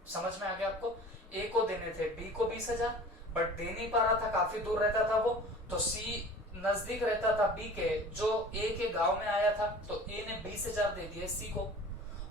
समझ में आ गया आपको? ए को देने थे बी को 20,000, बट दे नहीं पा रहा था, काफी दूर रहता था वो। तो सी नजदीक रहता था बी के, जो ए के गांव में आया था, तो ए ने 20,000 दे दिए सी को,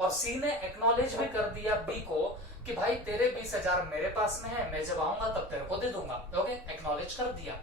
और सी ने एक्नॉलेज भी कर दिया बी को कि भाई तेरे 20,000 मेरे पास में है, मैं जब आऊंगा तब तेरे को दे दूंगा। ओके, एक्नॉलेज कर दिया।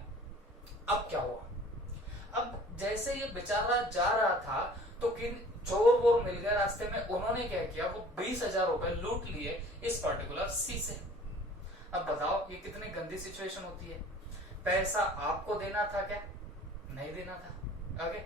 अब क्या हुआ, अब जैसे ये बेचारा जा रहा था तो किन चोर वोर मिल गए रास्ते में, उन्होंने क्या किया, वो 20,000 रुपए लूट लिए इस पर्टिकुलर सी से। अब बताओ ये कितनी गंदी सिचुएशन होती है। पैसा आपको देना था क्या, नहीं देना था। ओके,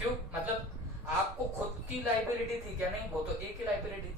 क्यों, मतलब आपको खुद की लाइबिलिटी थी क्या, नहीं, वो तो एक ही लाइबिलिटी थी।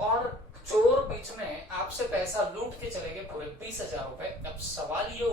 और चोर बीच में आपसे पैसा लूट के चले गए पूरे 20,000 रुपए। अब सवाल ये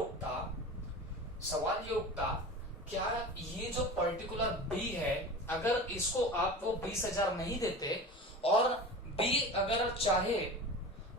उठता क्या ये जो पर्टिकुलर बी है, अगर इसको आप वो 20,000 नहीं देते और बी अगर चाहे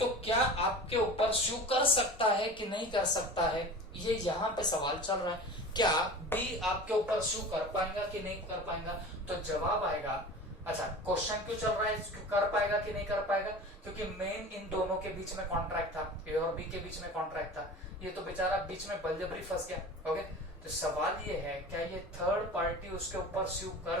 तो क्या आपके ऊपर स्यू कर सकता है कि नहीं कर सकता है, ये यहां पे सवाल चल रहा है। क्या बी आपके ऊपर स्यू कर पाएगा कि नहीं कर पाएगा? तो जवाब आएगा अच्छा, क्वेश्चन क्यों चल रहा है, क्यों कर पाएगा कि नहीं कर पाएगा, क्योंकि मेन इन दोनों के बीच में कॉन्ट्रैक्ट था, ए और बी के बीच में कॉन्ट्रैक्ट था, ये तो बेचारा बीच में बलजबरी फंस गया। ओके, तो सवाल ये है क्या ये थर्ड पार्टी उसके ऊपर स्यू कर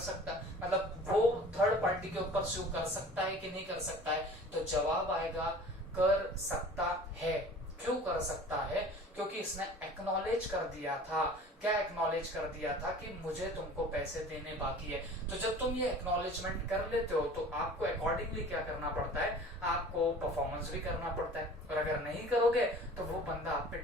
सकता, मतलब वो थर्ड पार्टी के ऊपर स्यू कर सकता है कि नहीं कर सकता है, तो जवाब आएगा कर सकता है। क्यों कर सकता है, क्योंकि इसने एक्नॉलेज कर दिया था। क्या एक्नॉलेज कर दिया था कि मुझे तुमको पैसे देने बाकी है। तो जब तुम ये एक्नॉलेजमेंट कर लेते हो तो आपको अकॉर्डिंगली क्या करना पड़ता है, आपको परफॉर्मेंस भी करना पड़ता है, और अगर नहीं करोगे तो वो बंदा आप पे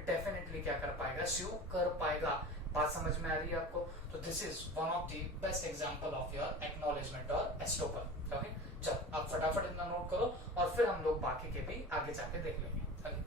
डेफिनेटली क्या कर पाएगा, स्यू कर पाएगा। बात समझ में आ रही है आपको? तो this is one of the best example of your acknowledgement और एस्टोपल। ओके, चलो आप फटाफट इतना नोट करो और फिर हम लोग बाकी के भी आगे जाके देख लेंगे। ओके।